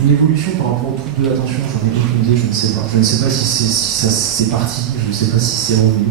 une évolution par rapport au trouble de l'attention, j'en ai aucune idée, je ne sais pas. Je ne sais pas si ça c'est parti, je ne sais pas si c'est revenu.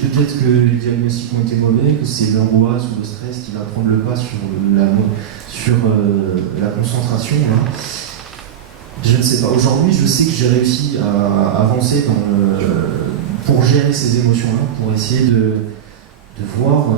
Peut-être que les diagnostics ont été mauvais, que c'est l'angoisse ou le stress qui va prendre le pas sur la concentration. Là. Je ne sais pas. Aujourd'hui, je sais que j'ai réussi à avancer pour gérer ces émotions-là, pour essayer de voir,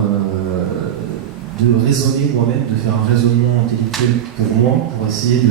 de raisonner moi-même, de faire un raisonnement intellectuel pour moi, pour essayer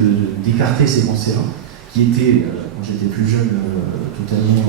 d'écarter ces pensées-là, qui étaient, quand j'étais plus jeune, totalement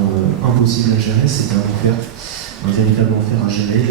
impossibles à gérer. C'était un véritable enfer à gérer,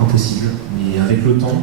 impossible. Mais avec le temps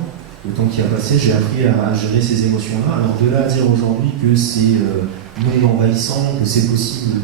qui a passé, j'ai appris à gérer ces émotions-là. Alors de là à dire aujourd'hui que c'est non envahissant, que c'est possible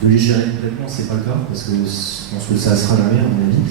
de les gérer complètement, c'est pas le cas, parce que je pense que ça sera la mer, à mon avis.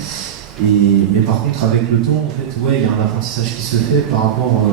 Mais par contre, avec le temps, en fait, ouais, il y a un apprentissage qui se fait par rapport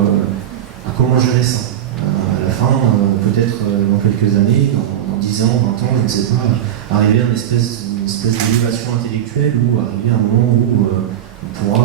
à comment gérer ça. À la fin, peut-être dans quelques années, dans 10 ans, 20 ans, je ne sais pas, arriver à une espèce d'élévation intellectuelle ou arriver à un moment où on pourra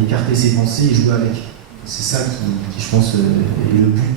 écarter ses pensées et jouer avec. C'est ça qui, je pense, est le but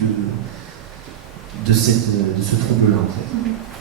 de ce trouble-là, en fait.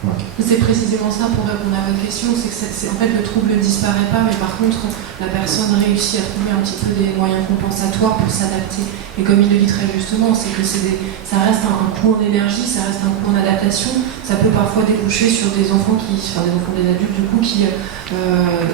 Ouais. C'est précisément ça pour répondre à votre question, c'est que en fait le trouble ne disparaît pas, mais par contre la personne réussit à trouver un petit peu des moyens compensatoires pour s'adapter. Et comme il le dit très justement, c'est que ça reste un coût en énergie, ça reste un coût en adaptation. Ça peut parfois déboucher sur des enfants des adultes du coup qui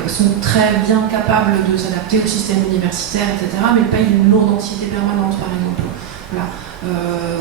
sont très bien capables de s'adapter au système universitaire, etc., mais payent une lourde anxiété permanente par exemple. Voilà.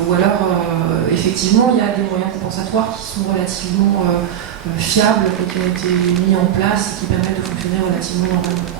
Ou alors, effectivement, il y a des moyens compensatoires qui sont relativement fiables, qui ont été mis en place et qui permettent de fonctionner relativement normalement.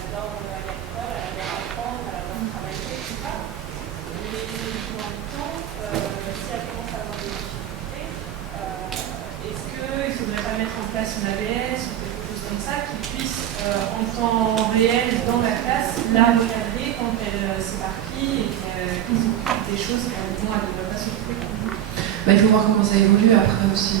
Une AVS ou quelque chose comme ça qui puisse en temps réel dans la classe la regarder quand elle s'éparpille et qu'elle s'occupe des choses dont elle ne va pas s'occuper. Il faut voir comment ça évolue après aussi.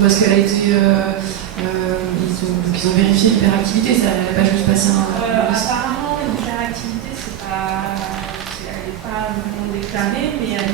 Parce qu'elle a été. Ils ont vérifié l'hyperactivité, ça n'a pas juste passé un. Apparemment, l'hyperactivité, elle n'est pas vraiment déclarée, mais elle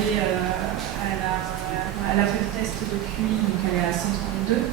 a fait le test de QI, donc elle est à 132.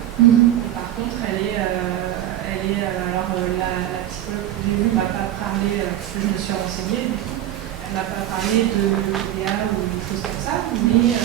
Par contre, alors la psychologue que j'ai vue ne m'a pas parlé, parce que je me suis renseignée, du coup, elle ne m'a pas parlé de l'EDA ou des choses comme ça, mais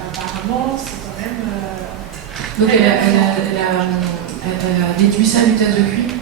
apparemment, c'est quand même. Donc elle a déduit ça du test de QI.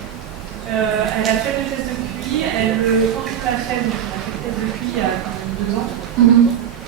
Elle a fait le test de QI, quand on l'a fait, donc elle a fait le test de QI il y a quand même 2 ans,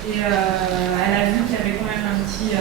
et elle a vu qu'il y avait quand même un petit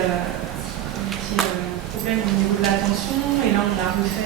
problème au niveau de l'attention, et là on a refait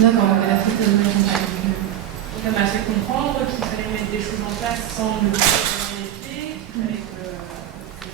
D'accord, donc elle a fait comme Donc elle m'a fait comprendre qu'il fallait mettre des choses en place sans me donner les clés, qu'il fallait que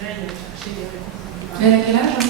j'aille chercher des réponses. Elle a quel âge?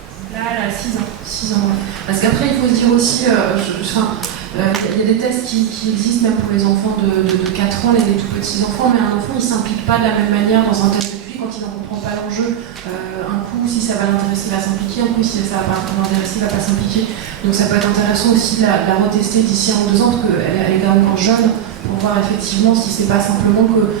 Là, elle a 6 ans. 6 ans, ouais. Parce qu'après, il faut se dire aussi, il y a des tests qui existent même pour les enfants de 4 ans, les tout petits enfants, mais un enfant, il ne s'implique pas de la même manière dans un test de QI quand il n'en comprend pas l'enjeu. Un coup, si ça va l'intéresser, il va s'impliquer, un coup, si ça va pas l'intéresser, il ne va pas s'impliquer. Donc ça peut être intéressant aussi de la retester d'ici 1 ou 2 ans, parce qu'elle est quand même encore jeune, pour voir effectivement si c'est pas simplement que...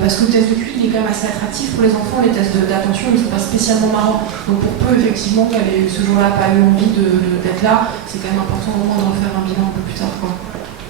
parce que le test de QI, il est quand même assez attractif pour les enfants, les tests d'attention, ils ne sont pas spécialement marrants. Donc pour peu, effectivement, qu'elle ait ce jour-là pas eu envie d'être là, c'est quand même important au moins de refaire un bilan un peu plus tard, quoi.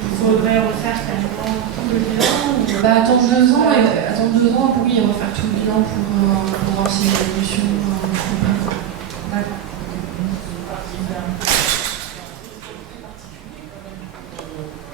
Il faudrait refaire carrément tout le bilan ou... Attendre 2 ans, oui, refaire tout le bilan pour voir s'il y a une évolution. D'accord.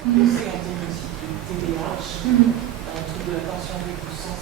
C'est un diagnostic de TDAH, un trouble de l'attention avec du sens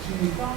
qui n'est pas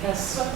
qu'un seul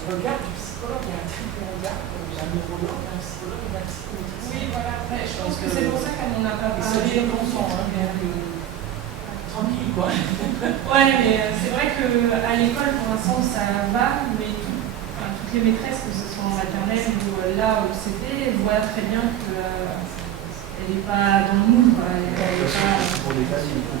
regard du psychologue. Il y a un triple regard, un neurologue, un psychologue et un psychométricien. Oui, voilà, je pense que c'est pour ça qu'elle m'en a pas parlé. C'est bien l'enfant, tranquille quoi. Ouais, mais c'est vrai qu'à l'école, pour l'instant, ça va, mais toutes les maîtresses, que ce soit en maternelle ou là au CP, voient très bien qu'elle n'est pas dans le moule. Elle est pas... Pour les classes, il faut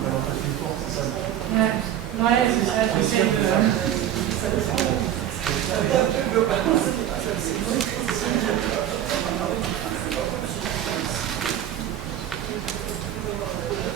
qu'elle en fasse une force, c'est ça. Ouais, c'est ça, j'essaie de...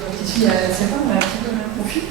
Petite fille à 7 ans, elle a un petit peu le même profil.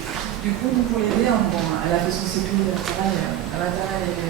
Du coup, nous, pour l'aider, elle a fait son CP à la maternelle et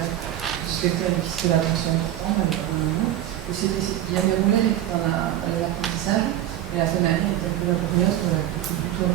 suspectée avec qui c'était l'attention importante, elle avait un mot. Le CP s'est bien déroulé, elle était dans l'apprentissage. Et la fin de l'année, elle était un peu laborieuse, elle a beaucoup du tout à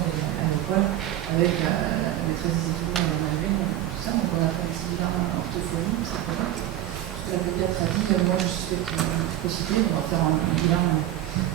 l'école, avec la maîtresse des étudiants en Algérie, tout ça. Donc on a fait un petit bilan orthophonie, c'est pas mal. La pédiatre a dit, moi je suspecte une précocité, on va faire un bilan.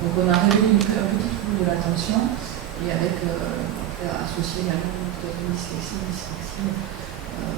Donc on a révélé un petit trouble de l'attention, et avec associé également une dyslexie.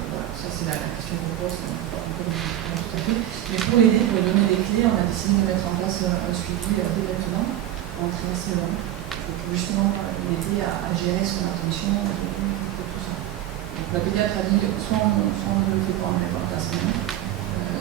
Voilà, ça c'est la question qu'on pose, tout à fait. Mais pour l'aider, pour lui donner des clés, on a décidé de mettre en place un suivi dès maintenant, en trimestre long, pour justement l'aider à gérer son attention et tout ça. Donc la pédiatre a dit, soit on ne le fait pas en école la semaine,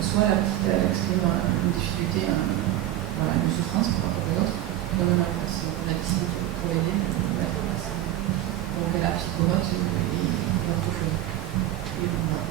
soit la petite exprime une difficulté, une souffrance par rapport à l'autre, on a décidé pour l'aider de le mettre en place. Donc elle a psychomote et l'orthophonie. Et voilà.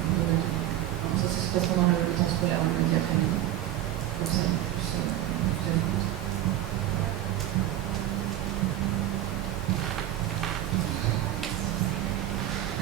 Donc ça se passe pendant le temps scolaire, le lundi après-midi. Comme ça, il est plus à l'écoute.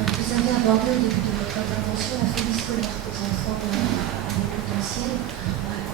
Vous avez abordé au début de votre intervention la phobie scolaire aux enfants à haut potentiel.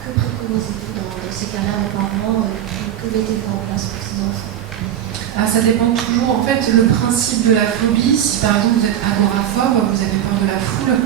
Que préconisez-vous dans ces cas-là aux parents? Que mettez-vous en place pour ces enfants? Ça dépend toujours. En fait, le principe de la phobie, si par exemple vous êtes agoraphobe, vous avez peur de la foule,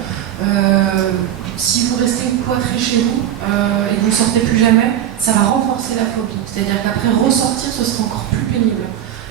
si vous restez cloîtré chez vous et que vous ne sortez plus jamais, ça va renforcer la phobie. C'est-à-dire qu'après ressortir, ce sera encore plus pénible.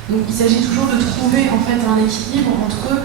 Donc il s'agit toujours de trouver en fait un équilibre entre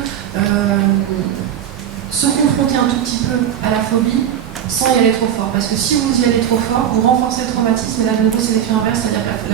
se confronter un tout petit peu à la phobie sans y aller trop fort. Parce que si vous y allez trop fort, vous renforcez le traumatisme, et là de nouveau c'est l'effet inverse, c'est-à-dire que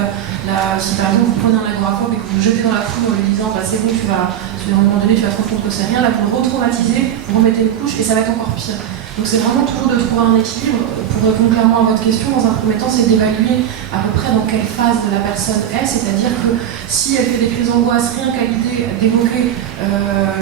si par exemple vous prenez un agoraphobe et que vous le jetez dans la foule en lui disant c'est bon, à un moment donné tu vas te rendre compte que c'est rien, là vous le retraumatisez, vous remettez une couche et ça va être encore pire. Donc c'est vraiment toujours de trouver un équilibre. Pour répondre clairement à votre question, dans un premier temps, c'est d'évaluer à peu près dans quelle phase de la personne est, c'est-à-dire que si elle fait des crises d'angoisse, rien qu'à l'idée d'évoquer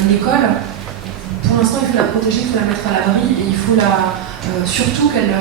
l'école, pour l'instant il faut la protéger, il faut la mettre à l'abri et il faut surtout qu'elle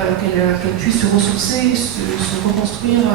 puisse se ressourcer, se reconstruire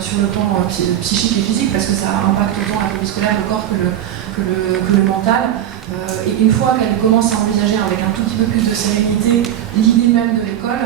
sur le plan psychique et physique, parce que ça impacte autant la phobie scolaire, le corps que le mental. Et une fois qu'elle commence à envisager avec un tout petit peu plus de sérénité l'idée même de l'école,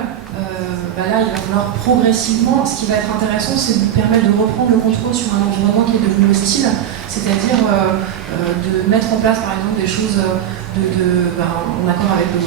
là il va falloir progressivement, ce qui va être intéressant, c'est de lui permettre de reprendre le contrôle sur un environnement qui est devenu hostile, c'est-à-dire de mettre en place par exemple des choses en accord avec le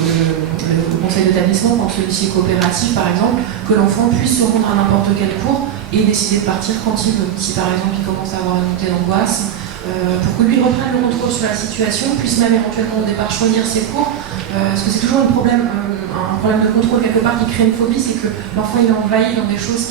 conseil d'établissement, quand celui-ci est coopératif par exemple, que l'enfant puisse se rendre à n'importe quel cours et décider de partir quand il veut. Si par exemple il commence à avoir une montée d'angoisse, pour que lui reprenne le contrôle sur la situation, puisse même éventuellement au départ choisir ses cours, parce que c'est toujours un problème un problème de contrôle quelque part qui crée une phobie, c'est que l'enfant il est envahi dans des choses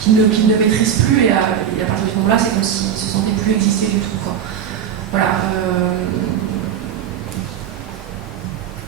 qu'il ne maîtrise plus et à partir de ce moment-là, c'est comme s'il ne se sentait plus exister du tout, quoi. Voilà.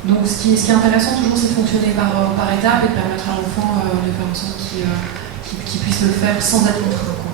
Donc ce qui est intéressant toujours, c'est de fonctionner par étapes et de permettre à l'enfant de faire en sorte qu'il puisse le faire sans être contraint, quoi.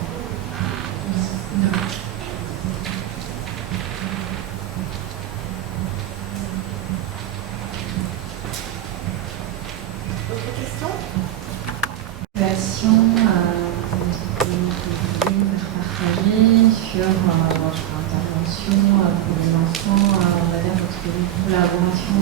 Sur intervention pour les enfants, on va dire votre collaboration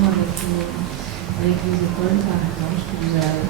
avec les écoles, par exemple, que vous avez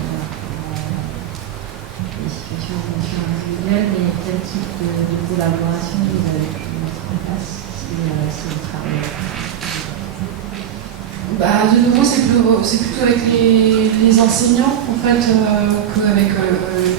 des situations individuelles, mais quel type de collaboration vous avez pu mettre en place si vous travaillez? De nouveau, c'est plutôt avec les enseignants en fait qu'avec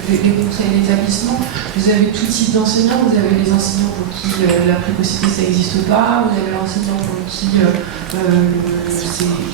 les conseils d'établissement. Vous avez tout type d'enseignants. Vous avez les enseignants pour qui la précocité ça n'existe pas. Vous avez l'enseignant pour qui il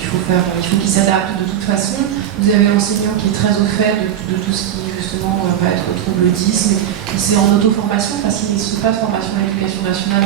faut qu'il s'adapte de toute façon. Vous avez l'enseignant qui est très au fait de tout ce qui justement va être trouble 10, mais c'est en auto-formation parce qu'il n'existe pas de formation à l'éducation nationale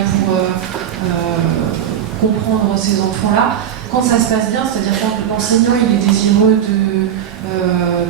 pour comprendre ces enfants-là. Quand ça se passe bien, c'est-à-dire quand l'enseignant il est désireux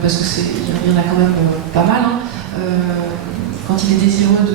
parce qu'il y en a quand même pas mal, quand il est désireux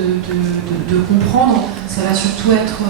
de comprendre, ça va surtout être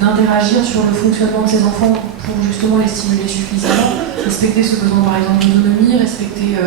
d'interagir sur le fonctionnement de ses enfants pour justement les stimuler suffisamment, respecter ce besoin par exemple d'autonomie, respecter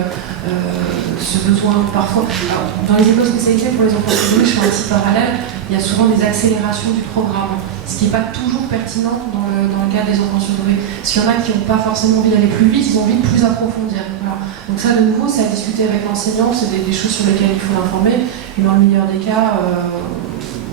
ce besoin parfois. Alors, dans les écoles spécialisées pour les enfants isolés, je fais un petit parallèle, il y a souvent des accélérations du programme, ce qui n'est pas toujours pertinent dans le cas des enfants surdoués. S'il y en a qui n'ont pas forcément envie d'aller plus vite, ils ont envie de plus approfondir. Voilà. Donc ça de nouveau, c'est à discuter avec l'enseignant, c'est des choses sur lesquelles il faut l'informer, et dans le meilleur des cas,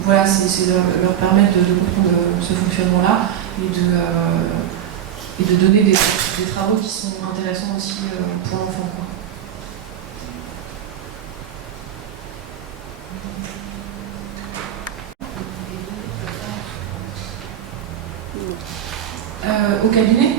voilà, c'est leur permettre de comprendre ce fonctionnement-là et de donner des travaux qui sont intéressants aussi pour l'enfant, quoi. Au cabinet ?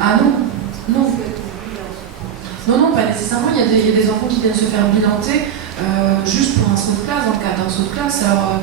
Ah non, non. Non, pas nécessairement. Il y a des enfants qui viennent se faire bilanter juste pour un saut de classe, dans le cadre d'un saut de classe, alors,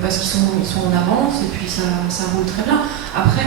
parce qu'ils sont en avance et puis ça roule très bien. Après,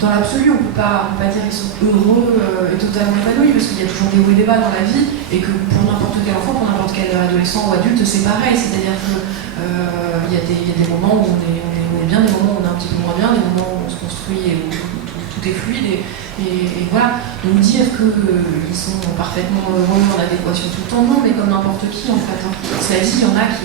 dans l'absolu, on ne peut pas dire qu'ils sont heureux et totalement épanouis, parce qu'il y a toujours des hauts et des bas dans la vie, et que pour n'importe quel enfant, pour n'importe quel adolescent ou adulte, c'est pareil. C'est-à-dire qu'il y a des moments où on est bien, des moments où on est un petit peu moins bien, des moments où on se construit et où tout est fluide. Et voilà, donc dire qu'ils sont parfaitement heureux en adéquation tout le temps, non, mais comme n'importe qui en fait. Cela dit, il y en a qui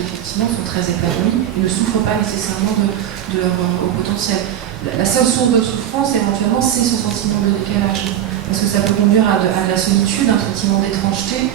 effectivement sont très épanouis et ne souffrent pas nécessairement de leur haut potentiel. La seule source de souffrance éventuellement, c'est ce sentiment de décalage. Parce que ça peut conduire à de la solitude, un sentiment d'étrangeté,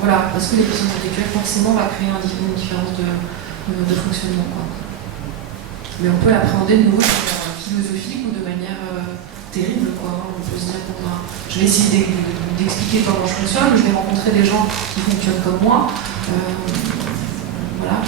voilà, parce que les questions intellectuelles forcément va créer une différence de fonctionnement, quoi. Mais on peut l'appréhender de nouveau de manière philosophique ou de manière terrible, quoi. On peut se dire, bon, je vais essayer d'expliquer comment je fonctionne, je vais rencontrer des gens qui fonctionnent comme moi. Voilà.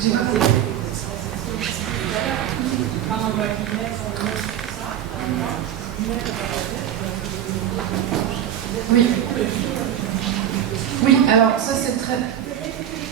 J'ai pas compris. Oui. Oui, alors ça c'est très...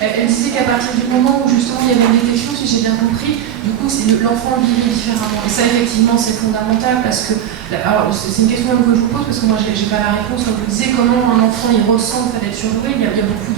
Elle disait qu'à partir du moment où justement il y avait une détection, si j'ai bien compris, du coup l'enfant le vivait différemment. Et ça effectivement c'est fondamental parce que... Alors c'est une question même que je vous pose parce que moi j'ai pas la réponse. Comme vous disiez, comment un enfant il ressent le fait d'être surdoué, il y a beaucoup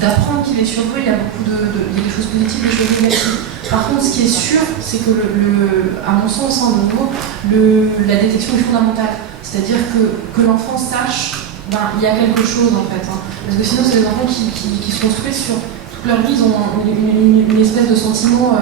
d'apprendre qu'il est surdoué, il y a beaucoup il y a des choses positives, des choses négatives. Par contre, ce qui est sûr, c'est que à mon sens, la détection est fondamentale. C'est-à-dire que l'enfant sache, il y a quelque chose en fait. Parce que sinon, c'est des enfants qui se construisent sur toute leur vie, ils ont une espèce de sentiment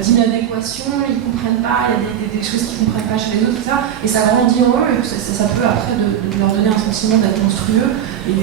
d'inadéquation, ils ne comprennent pas, il y a des choses qu'ils ne comprennent pas chez les autres, etc. Et ça grandit en eux, et ça peut après de leur donner un sentiment d'être monstrueux, et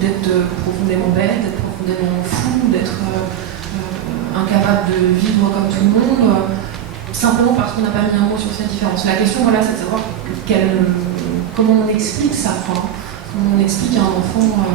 d'être profondément bête, d'être profondément fou, d'être incapable de vivre comme tout le monde. simplement parce qu'on n'a pas mis un mot sur cette différence. La question, voilà, c'est de savoir comment on explique ça, comment on explique à un enfant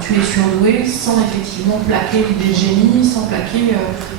tu es surdoué sans effectivement plaquer l'idée de génie, sans plaquer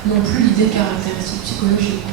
non plus l'idée de caractéristiques psychologiques.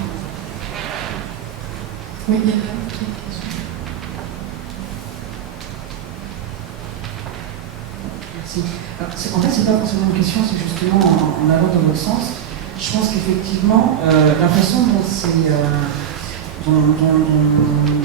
Oui, il y a une question. Merci. En fait, c'est pas forcément une question, c'est justement en allant dans votre sens. Je pense qu'effectivement, la façon dont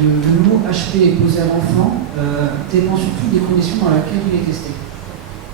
le mot HP est posé à l'enfant dépend surtout des conditions dans lesquelles il est testé.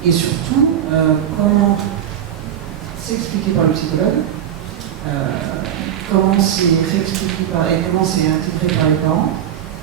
Et surtout, comment c'est expliqué par le psychologue, comment c'est réexpliqué et comment c'est intégré par les parents.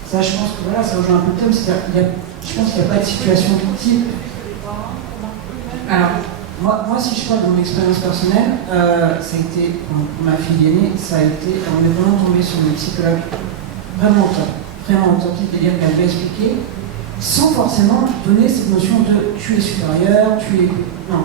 Ça, je pense que voilà, ça rejoint un peu le thème. C'est-à-dire, je pense qu'il n'y a pas de situation type. Alors, moi, si je parle de mon expérience personnelle, ça a été, pour ma fille aînée, ça a été, on est vraiment tombé sur une psychologue vraiment au top, c'est-à-dire qu'elle va expliquer, sans forcément donner cette notion de tu es supérieur, tu es... Non,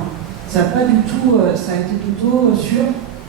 ça n'a pas du tout, ça a été plutôt sur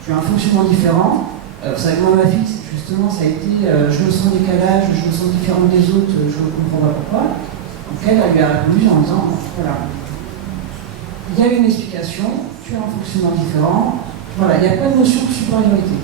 tu as un fonctionnement différent. Vous savez, moi, ma fille, justement, ça a été je me sens décalage, je me sens différente des autres, je ne comprends pas pourquoi. Donc elle lui a répondu en disant, voilà, il y a une explication, tu as un fonctionnement différent, voilà, il n'y a pas de notion de supériorité.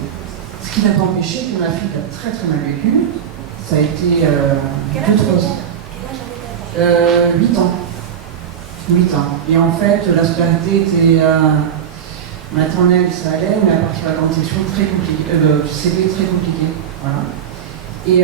Ce qui n'a pas empêché que ma fille a très très mal vécu, ça a été 2-3 ans. 8 ans. 8 ans. Et en fait, la scolarité était maternelle, ça allait, mais à partir de la grande section, très compliqué. CP très compliqué. Voilà. Et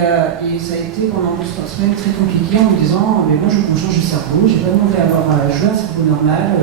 ça a été pendant 2-3 semaines très compliqué en me disant mais moi je veux qu'on change de cerveau, j'ai pas demandé à avoir joué un cerveau normal.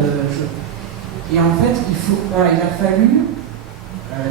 Et en fait, il a fallu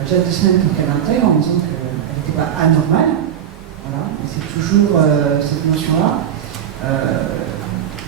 déjà 2 semaines pour qu'elle intègre en me disant qu'elle n'était pas anormale. Voilà. Et c'est toujours cette notion-là.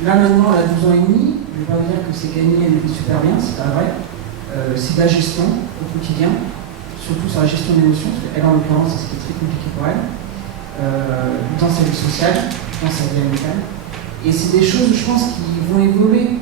Là maintenant, elle a 12 ans et demi, je ne vais pas vous dire que c'est gagné, elle le vit super bien, c'est pas vrai. C'est de la gestion au quotidien, surtout sur la gestion des émotions, parce qu'elle en l'occurrence, c'est ce qui est très compliqué pour elle. Dans sa vie sociale, dans sa vie amicale. Et c'est des choses, je pense, qui vont évoluer,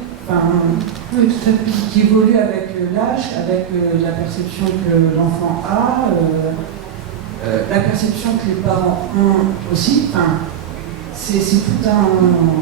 qui évoluent avec l'âge, avec la perception que l'enfant a, la perception que les parents ont aussi. C'est tout un...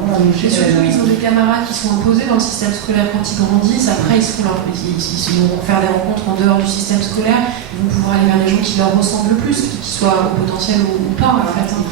Voilà, et surtout, ils ont des camarades qui sont imposés dans le système scolaire quand ils grandissent. Après, ils vont faire des rencontres en dehors du système scolaire. Ils vont pouvoir aller vers des gens qui leur ressemblent le plus, qu'ils soient au potentiel ou pas, en fait. Donc,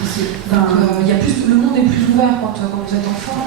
le monde est plus ouvert quand vous êtes enfant.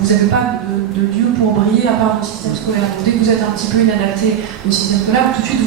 Vous n'avez pas de lieu pour briller à part le système scolaire. Donc, dès que vous êtes un petit peu inadapté au système scolaire, tout de suite,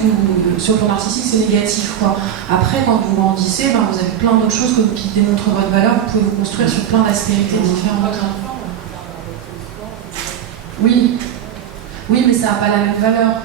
sur le plan narcissique, c'est négatif, quoi. Après, quand vous grandissez, vous avez plein d'autres choses qui démontrent votre valeur. Vous pouvez vous construire sur plein d'aspérités différentes. Oui, mais ça n'a pas la même valeur.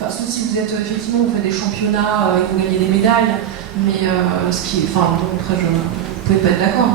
Sauf si vous êtes effectivement, vous faites des championnats et vous gagnez des médailles, mais après, vous pouvez pas être d'accord,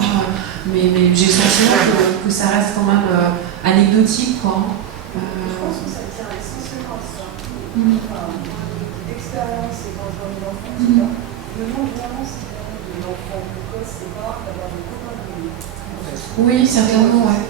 mais j'ai le sentiment que ça reste quand même anecdotique, quoi. Je pense que ça tient essentiellement à ça. L'expérience, c'est quand je vois mes enfants, le monde vraiment, c'est de l'enfant précoce, c'est pas d'avoir des copains de lui. Oui, certainement, ouais.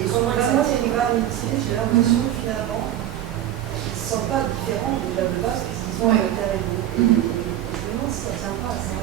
Et quand moi, c'est une grande amitié, j'ai l'impression que finalement, ils ne se sentent pas différents déjà de base, parce qu'ils sont carrément. Et je me demande si ça ne tient pas à ça.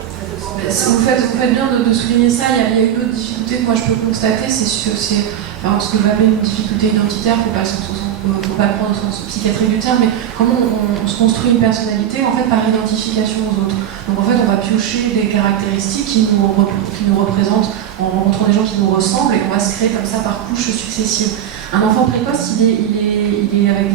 Vous faites bien de souligner ça. Il y a une autre difficulté que moi je peux constater, c'est ce que je vais appeler une difficulté identitaire, il ne faut pas le prendre au sens psychiatrique du terme, mais comment on se construit une personnalité en fait par identification aux autres. Donc en fait on va piocher des caractéristiques qui nous représentent en rencontrant des gens qui nous ressemblent et qu'on va se créer comme ça par couches successives. Un enfant précoce, il est avec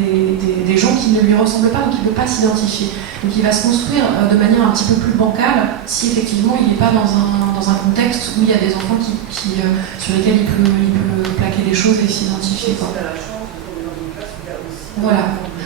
des gens qui ne lui ressemblent pas, donc il ne peut pas s'identifier. Donc il va se construire de manière un petit peu plus bancale si effectivement il n'est pas dans un contexte où il y a des enfants sur lesquels il peut plaquer des choses et s'identifier. Voilà.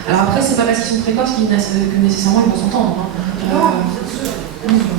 Alors après, c'est pas parce qu'ils sont précoces que nécessairement ils vont s'entendre.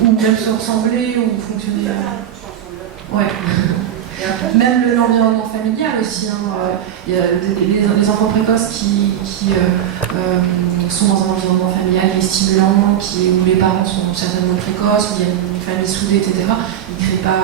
Ou même se ressembler ou fonctionner. Ouais. Même l'environnement familial aussi. Il y a les enfants précoces qui sont dans un environnement familial qui est stimulant, où les parents sont certainement précoces, où il y a une famille soudée, etc. Ils ne créent pas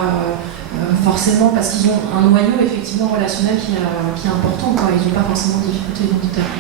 forcément parce qu'ils ont un noyau effectivement relationnel qui est important. Ils n'ont pas forcément de difficultés identitaires.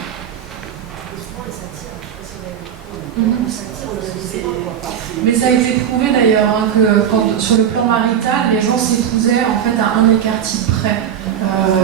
On s'attire, on a des Mais ça a été prouvé d'ailleurs hein, que sur le plan marital, les gens s'épousaient en fait à un écart type près.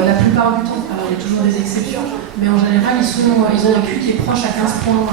La plupart du temps, alors il y a toujours des exceptions, mais en général ils ont un QI qui est proche à 15 points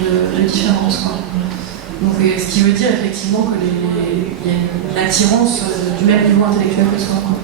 de différence. Quoi. Donc, ce qui veut dire effectivement qu'il y a une attirance du même niveau intellectuel que soi. Quoi.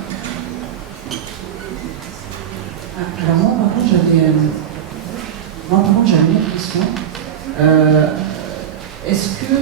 Alors moi par contre j'avais une autre question. Est-ce que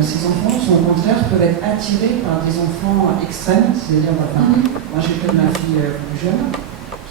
ces enfants, au contraire, peuvent être attirés par des enfants extrêmes, c'est-à-dire, moi j'ai fait de ma fille plus jeune,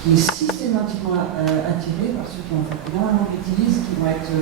qui est systématiquement attirée par ceux qui ont fait énormément de bêtises, qui vont être,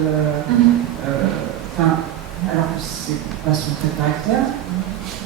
alors que c'est pas son trait de caractère.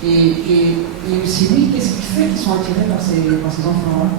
Et aussi oui, qu'est-ce qui fait qu'ils sont attirés par ces enfants-là?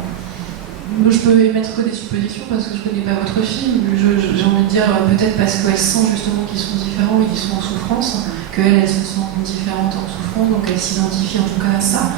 Moi, je peux émettre que des suppositions parce que je ne connais pas votre fille. J'ai envie de dire peut-être parce qu'elle sent justement qu'ils sont différents et qu'ils sont en souffrance, qu'elle se sent différente en souffrance, donc elle s'identifie en tout cas à ça.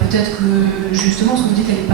Peut-être que justement, ce que vous dites, elle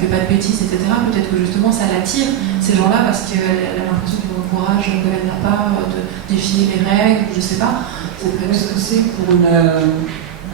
fait pas de bêtises, etc. Peut-être que justement ça l'attire, ces gens-là, parce qu'elle a l'impression qu'ils ont le courage qu'elle n'a pas de défier les règles, je sais pas. Est-ce que c'est pour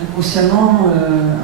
inconsciemment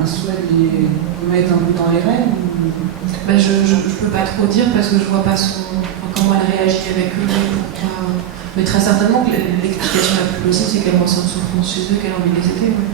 un souhait de les mettre un peu dans les règles? Ben, je peux pas trop dire parce que je vois pas comment elle réagit avec eux. Mais très certainement que l'explication la plus possible, c'est qu'elle ressent une souffrance chez eux, qu'elle a envie de les aider. Ouais.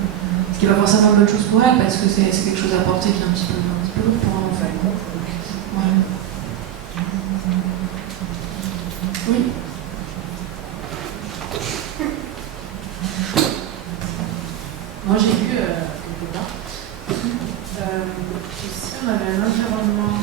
Ce qui n'est pas forcément une bonne chose pour elle parce que c'est quelque chose à porter qui est un petit peu lourd pour un enfant. Ouais. Oui. Moi j'ai lu quelque part que si on avait un environnement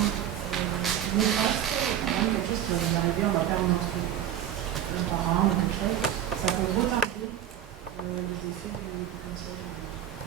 néfaste, quelque chose qui va nous arriver, on va perdre un parent ou quelque chose, ça peut retarder les effets du potentiel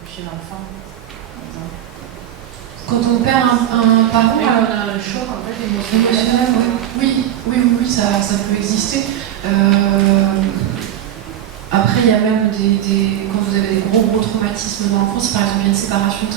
chez l'enfant, par exemple. Quand on perd un parent, on a un choc en fait émotionnel, oui, ça peut exister. Après, il y a même quand vous avez des gros traumatismes dans l'enfance, par exemple, il y a une séparation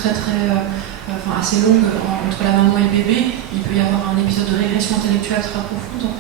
assez longue entre la maman et le bébé, il peut y avoir un épisode de régression intellectuelle très profonde.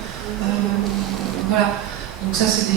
Voilà. Donc ça, c'est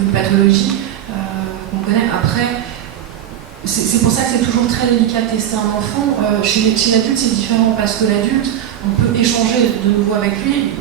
une pathologie qu'on connaît. Après, c'est pour ça que c'est toujours très délicat de tester un enfant. Chez l'adulte, c'est différent parce que l'adulte, on peut échanger de nouveau avec lui.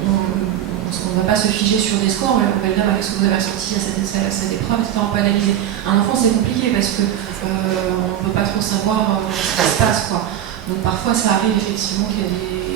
On ne va pas se figer sur des scores, on va lui dire qu'est-ce que vous avez ressenti à cette épreuve, etc. On peut analyser. Un enfant, c'est compliqué parce qu'on ne peut pas trop savoir ce qui se passe. Quoi. Donc parfois, ça arrive effectivement qu'il y a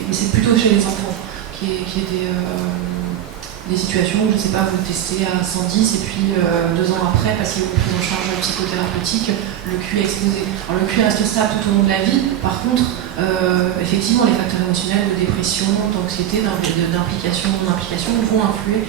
mais c'est plutôt chez les enfants qu'il y ait des situations où, je ne sais pas, vous testez à 110 et puis 2 ans après, parce qu'il y a une prise en charge psychothérapeutique, le QI a explosé. Alors le QI reste stable tout au long de la vie, par contre, effectivement, les facteurs émotionnels de dépression, d'anxiété, d'implication, non-implication vont influer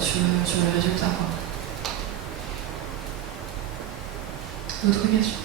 sur le résultat. Quoi. D'autres questions?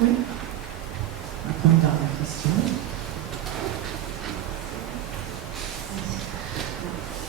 Oui. Après une dernière question.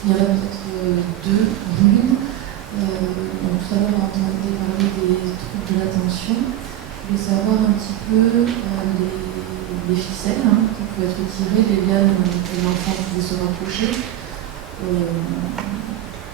Il y en a peut-être deux. Tout à l'heure, on a entendu parler des troubles de l'attention. Je voulais savoir un petit peu les ficelles qui peuvent être tirées, les liens que l'enfant pouvait se rapprocher.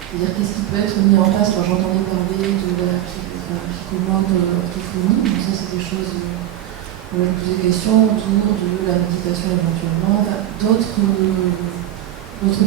C'est-à-dire qu'est-ce qui peut être mis en place. Alors j'entendais parler de la psychomoine orthophonie, donc ça c'est des choses. Je me posais des questions autour de la méditation éventuellement, d'autres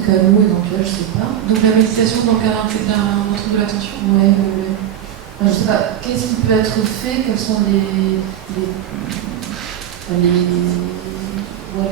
canaux éventuels, je sais pas. Donc la méditation dans le cadre d'un trouble de l'attention. Oui. Je sais pas, qu'est-ce qui peut être fait, quelles sont les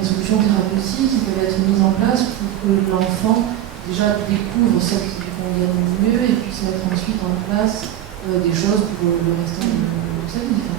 solutions thérapeutiques qui peuvent être mises en place pour que l'enfant déjà découvre celles qui lui conviennent le mieux et puisse mettre ensuite en place des choses pour le restant de sa vie.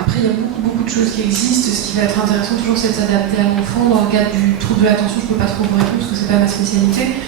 Après, il y a beaucoup de choses qui existent. Ce qui va être intéressant toujours, c'est de s'adapter à l'enfant. Dans le cadre du trouble de l'attention, je ne peux pas trop vous répondre parce que ce n'est pas ma spécialité.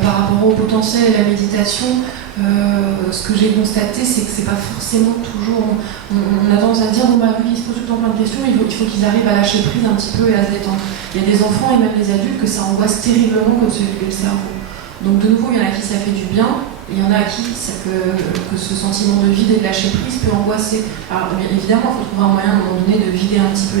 Par rapport au potentiel et la méditation, ce que j'ai constaté, c'est que ce n'est pas forcément toujours... On a tendance à dire, vu qu'ils se posent tout le temps plein de questions, il faut qu'ils arrivent à lâcher prise un petit peu et à se détendre. Il y a des enfants et même des adultes que ça angoisse terriblement comme celui du cerveau. Donc de nouveau, il y en a qui ça fait du bien, il y en a à qui que ce sentiment de vide et de lâcher prise peut angoisser. Alors bien évidemment, il faut trouver un moyen à un moment donné de vider un petit peu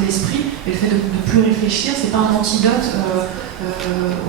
l'esprit, mais le fait de ne plus réfléchir, c'est pas un antidote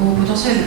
au potentiel.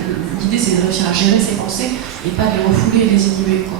L'idée, c'est de réussir à gérer ses pensées et pas de les refouler et de les inhiber, quoi.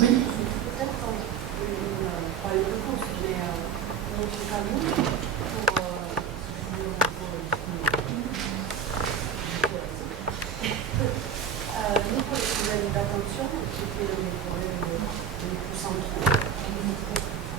Oui.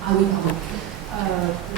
Ah oui, pardon.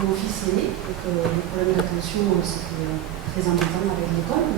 Mon fils aîné, donc les problèmes d'attention, c'était très embêtant avec l'école.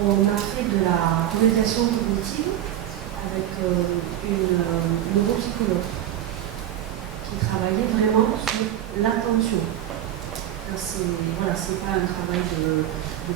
On a fait de la orientation cognitive avec une neuropsychologue qui travaillait vraiment sur l'attention. C'est pas un travail de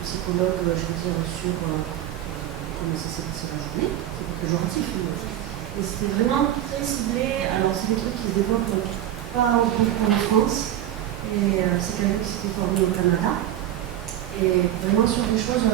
psychologue, je veux dire, sur comment ça s'est passé la journée, c'est péjoratif. Et c'était vraiment très ciblé. Alors, c'est des trucs qui se développent pas beaucoup en France. Et c'est quelqu'un qui s'était formé au Canada. Et vraiment sur des choses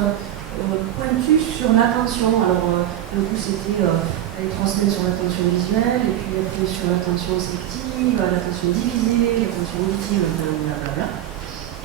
pointues sur l'attention. Alors, d'un coup, c'était 3 semaines sur l'attention visuelle, et puis après sur l'attention sélective, l'attention divisée, l'attention auditive, blablabla.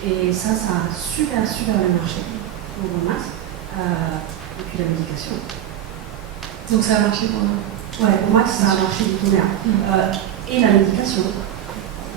Et ça a super bien marché pour Max. Et puis la médication. Donc ça a marché pour nous. Ouais, pour Max, ça a marché du tonnerre. Et la médication.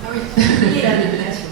Ah oui. Et la médication.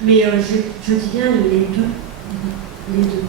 Mais je dis bien les deux. Les deux.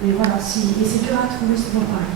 Mais voilà, mais c'est dur à trouver, c'est pas pareil.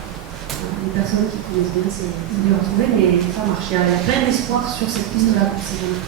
Les personnes qui connaissent bien, c'est dur à trouver, mais ça marche. Il y a plein d'espoir sur cette piste-là pour ces gens.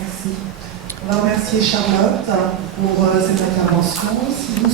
Merci. On va remercier Charlotte pour cette intervention. Si vous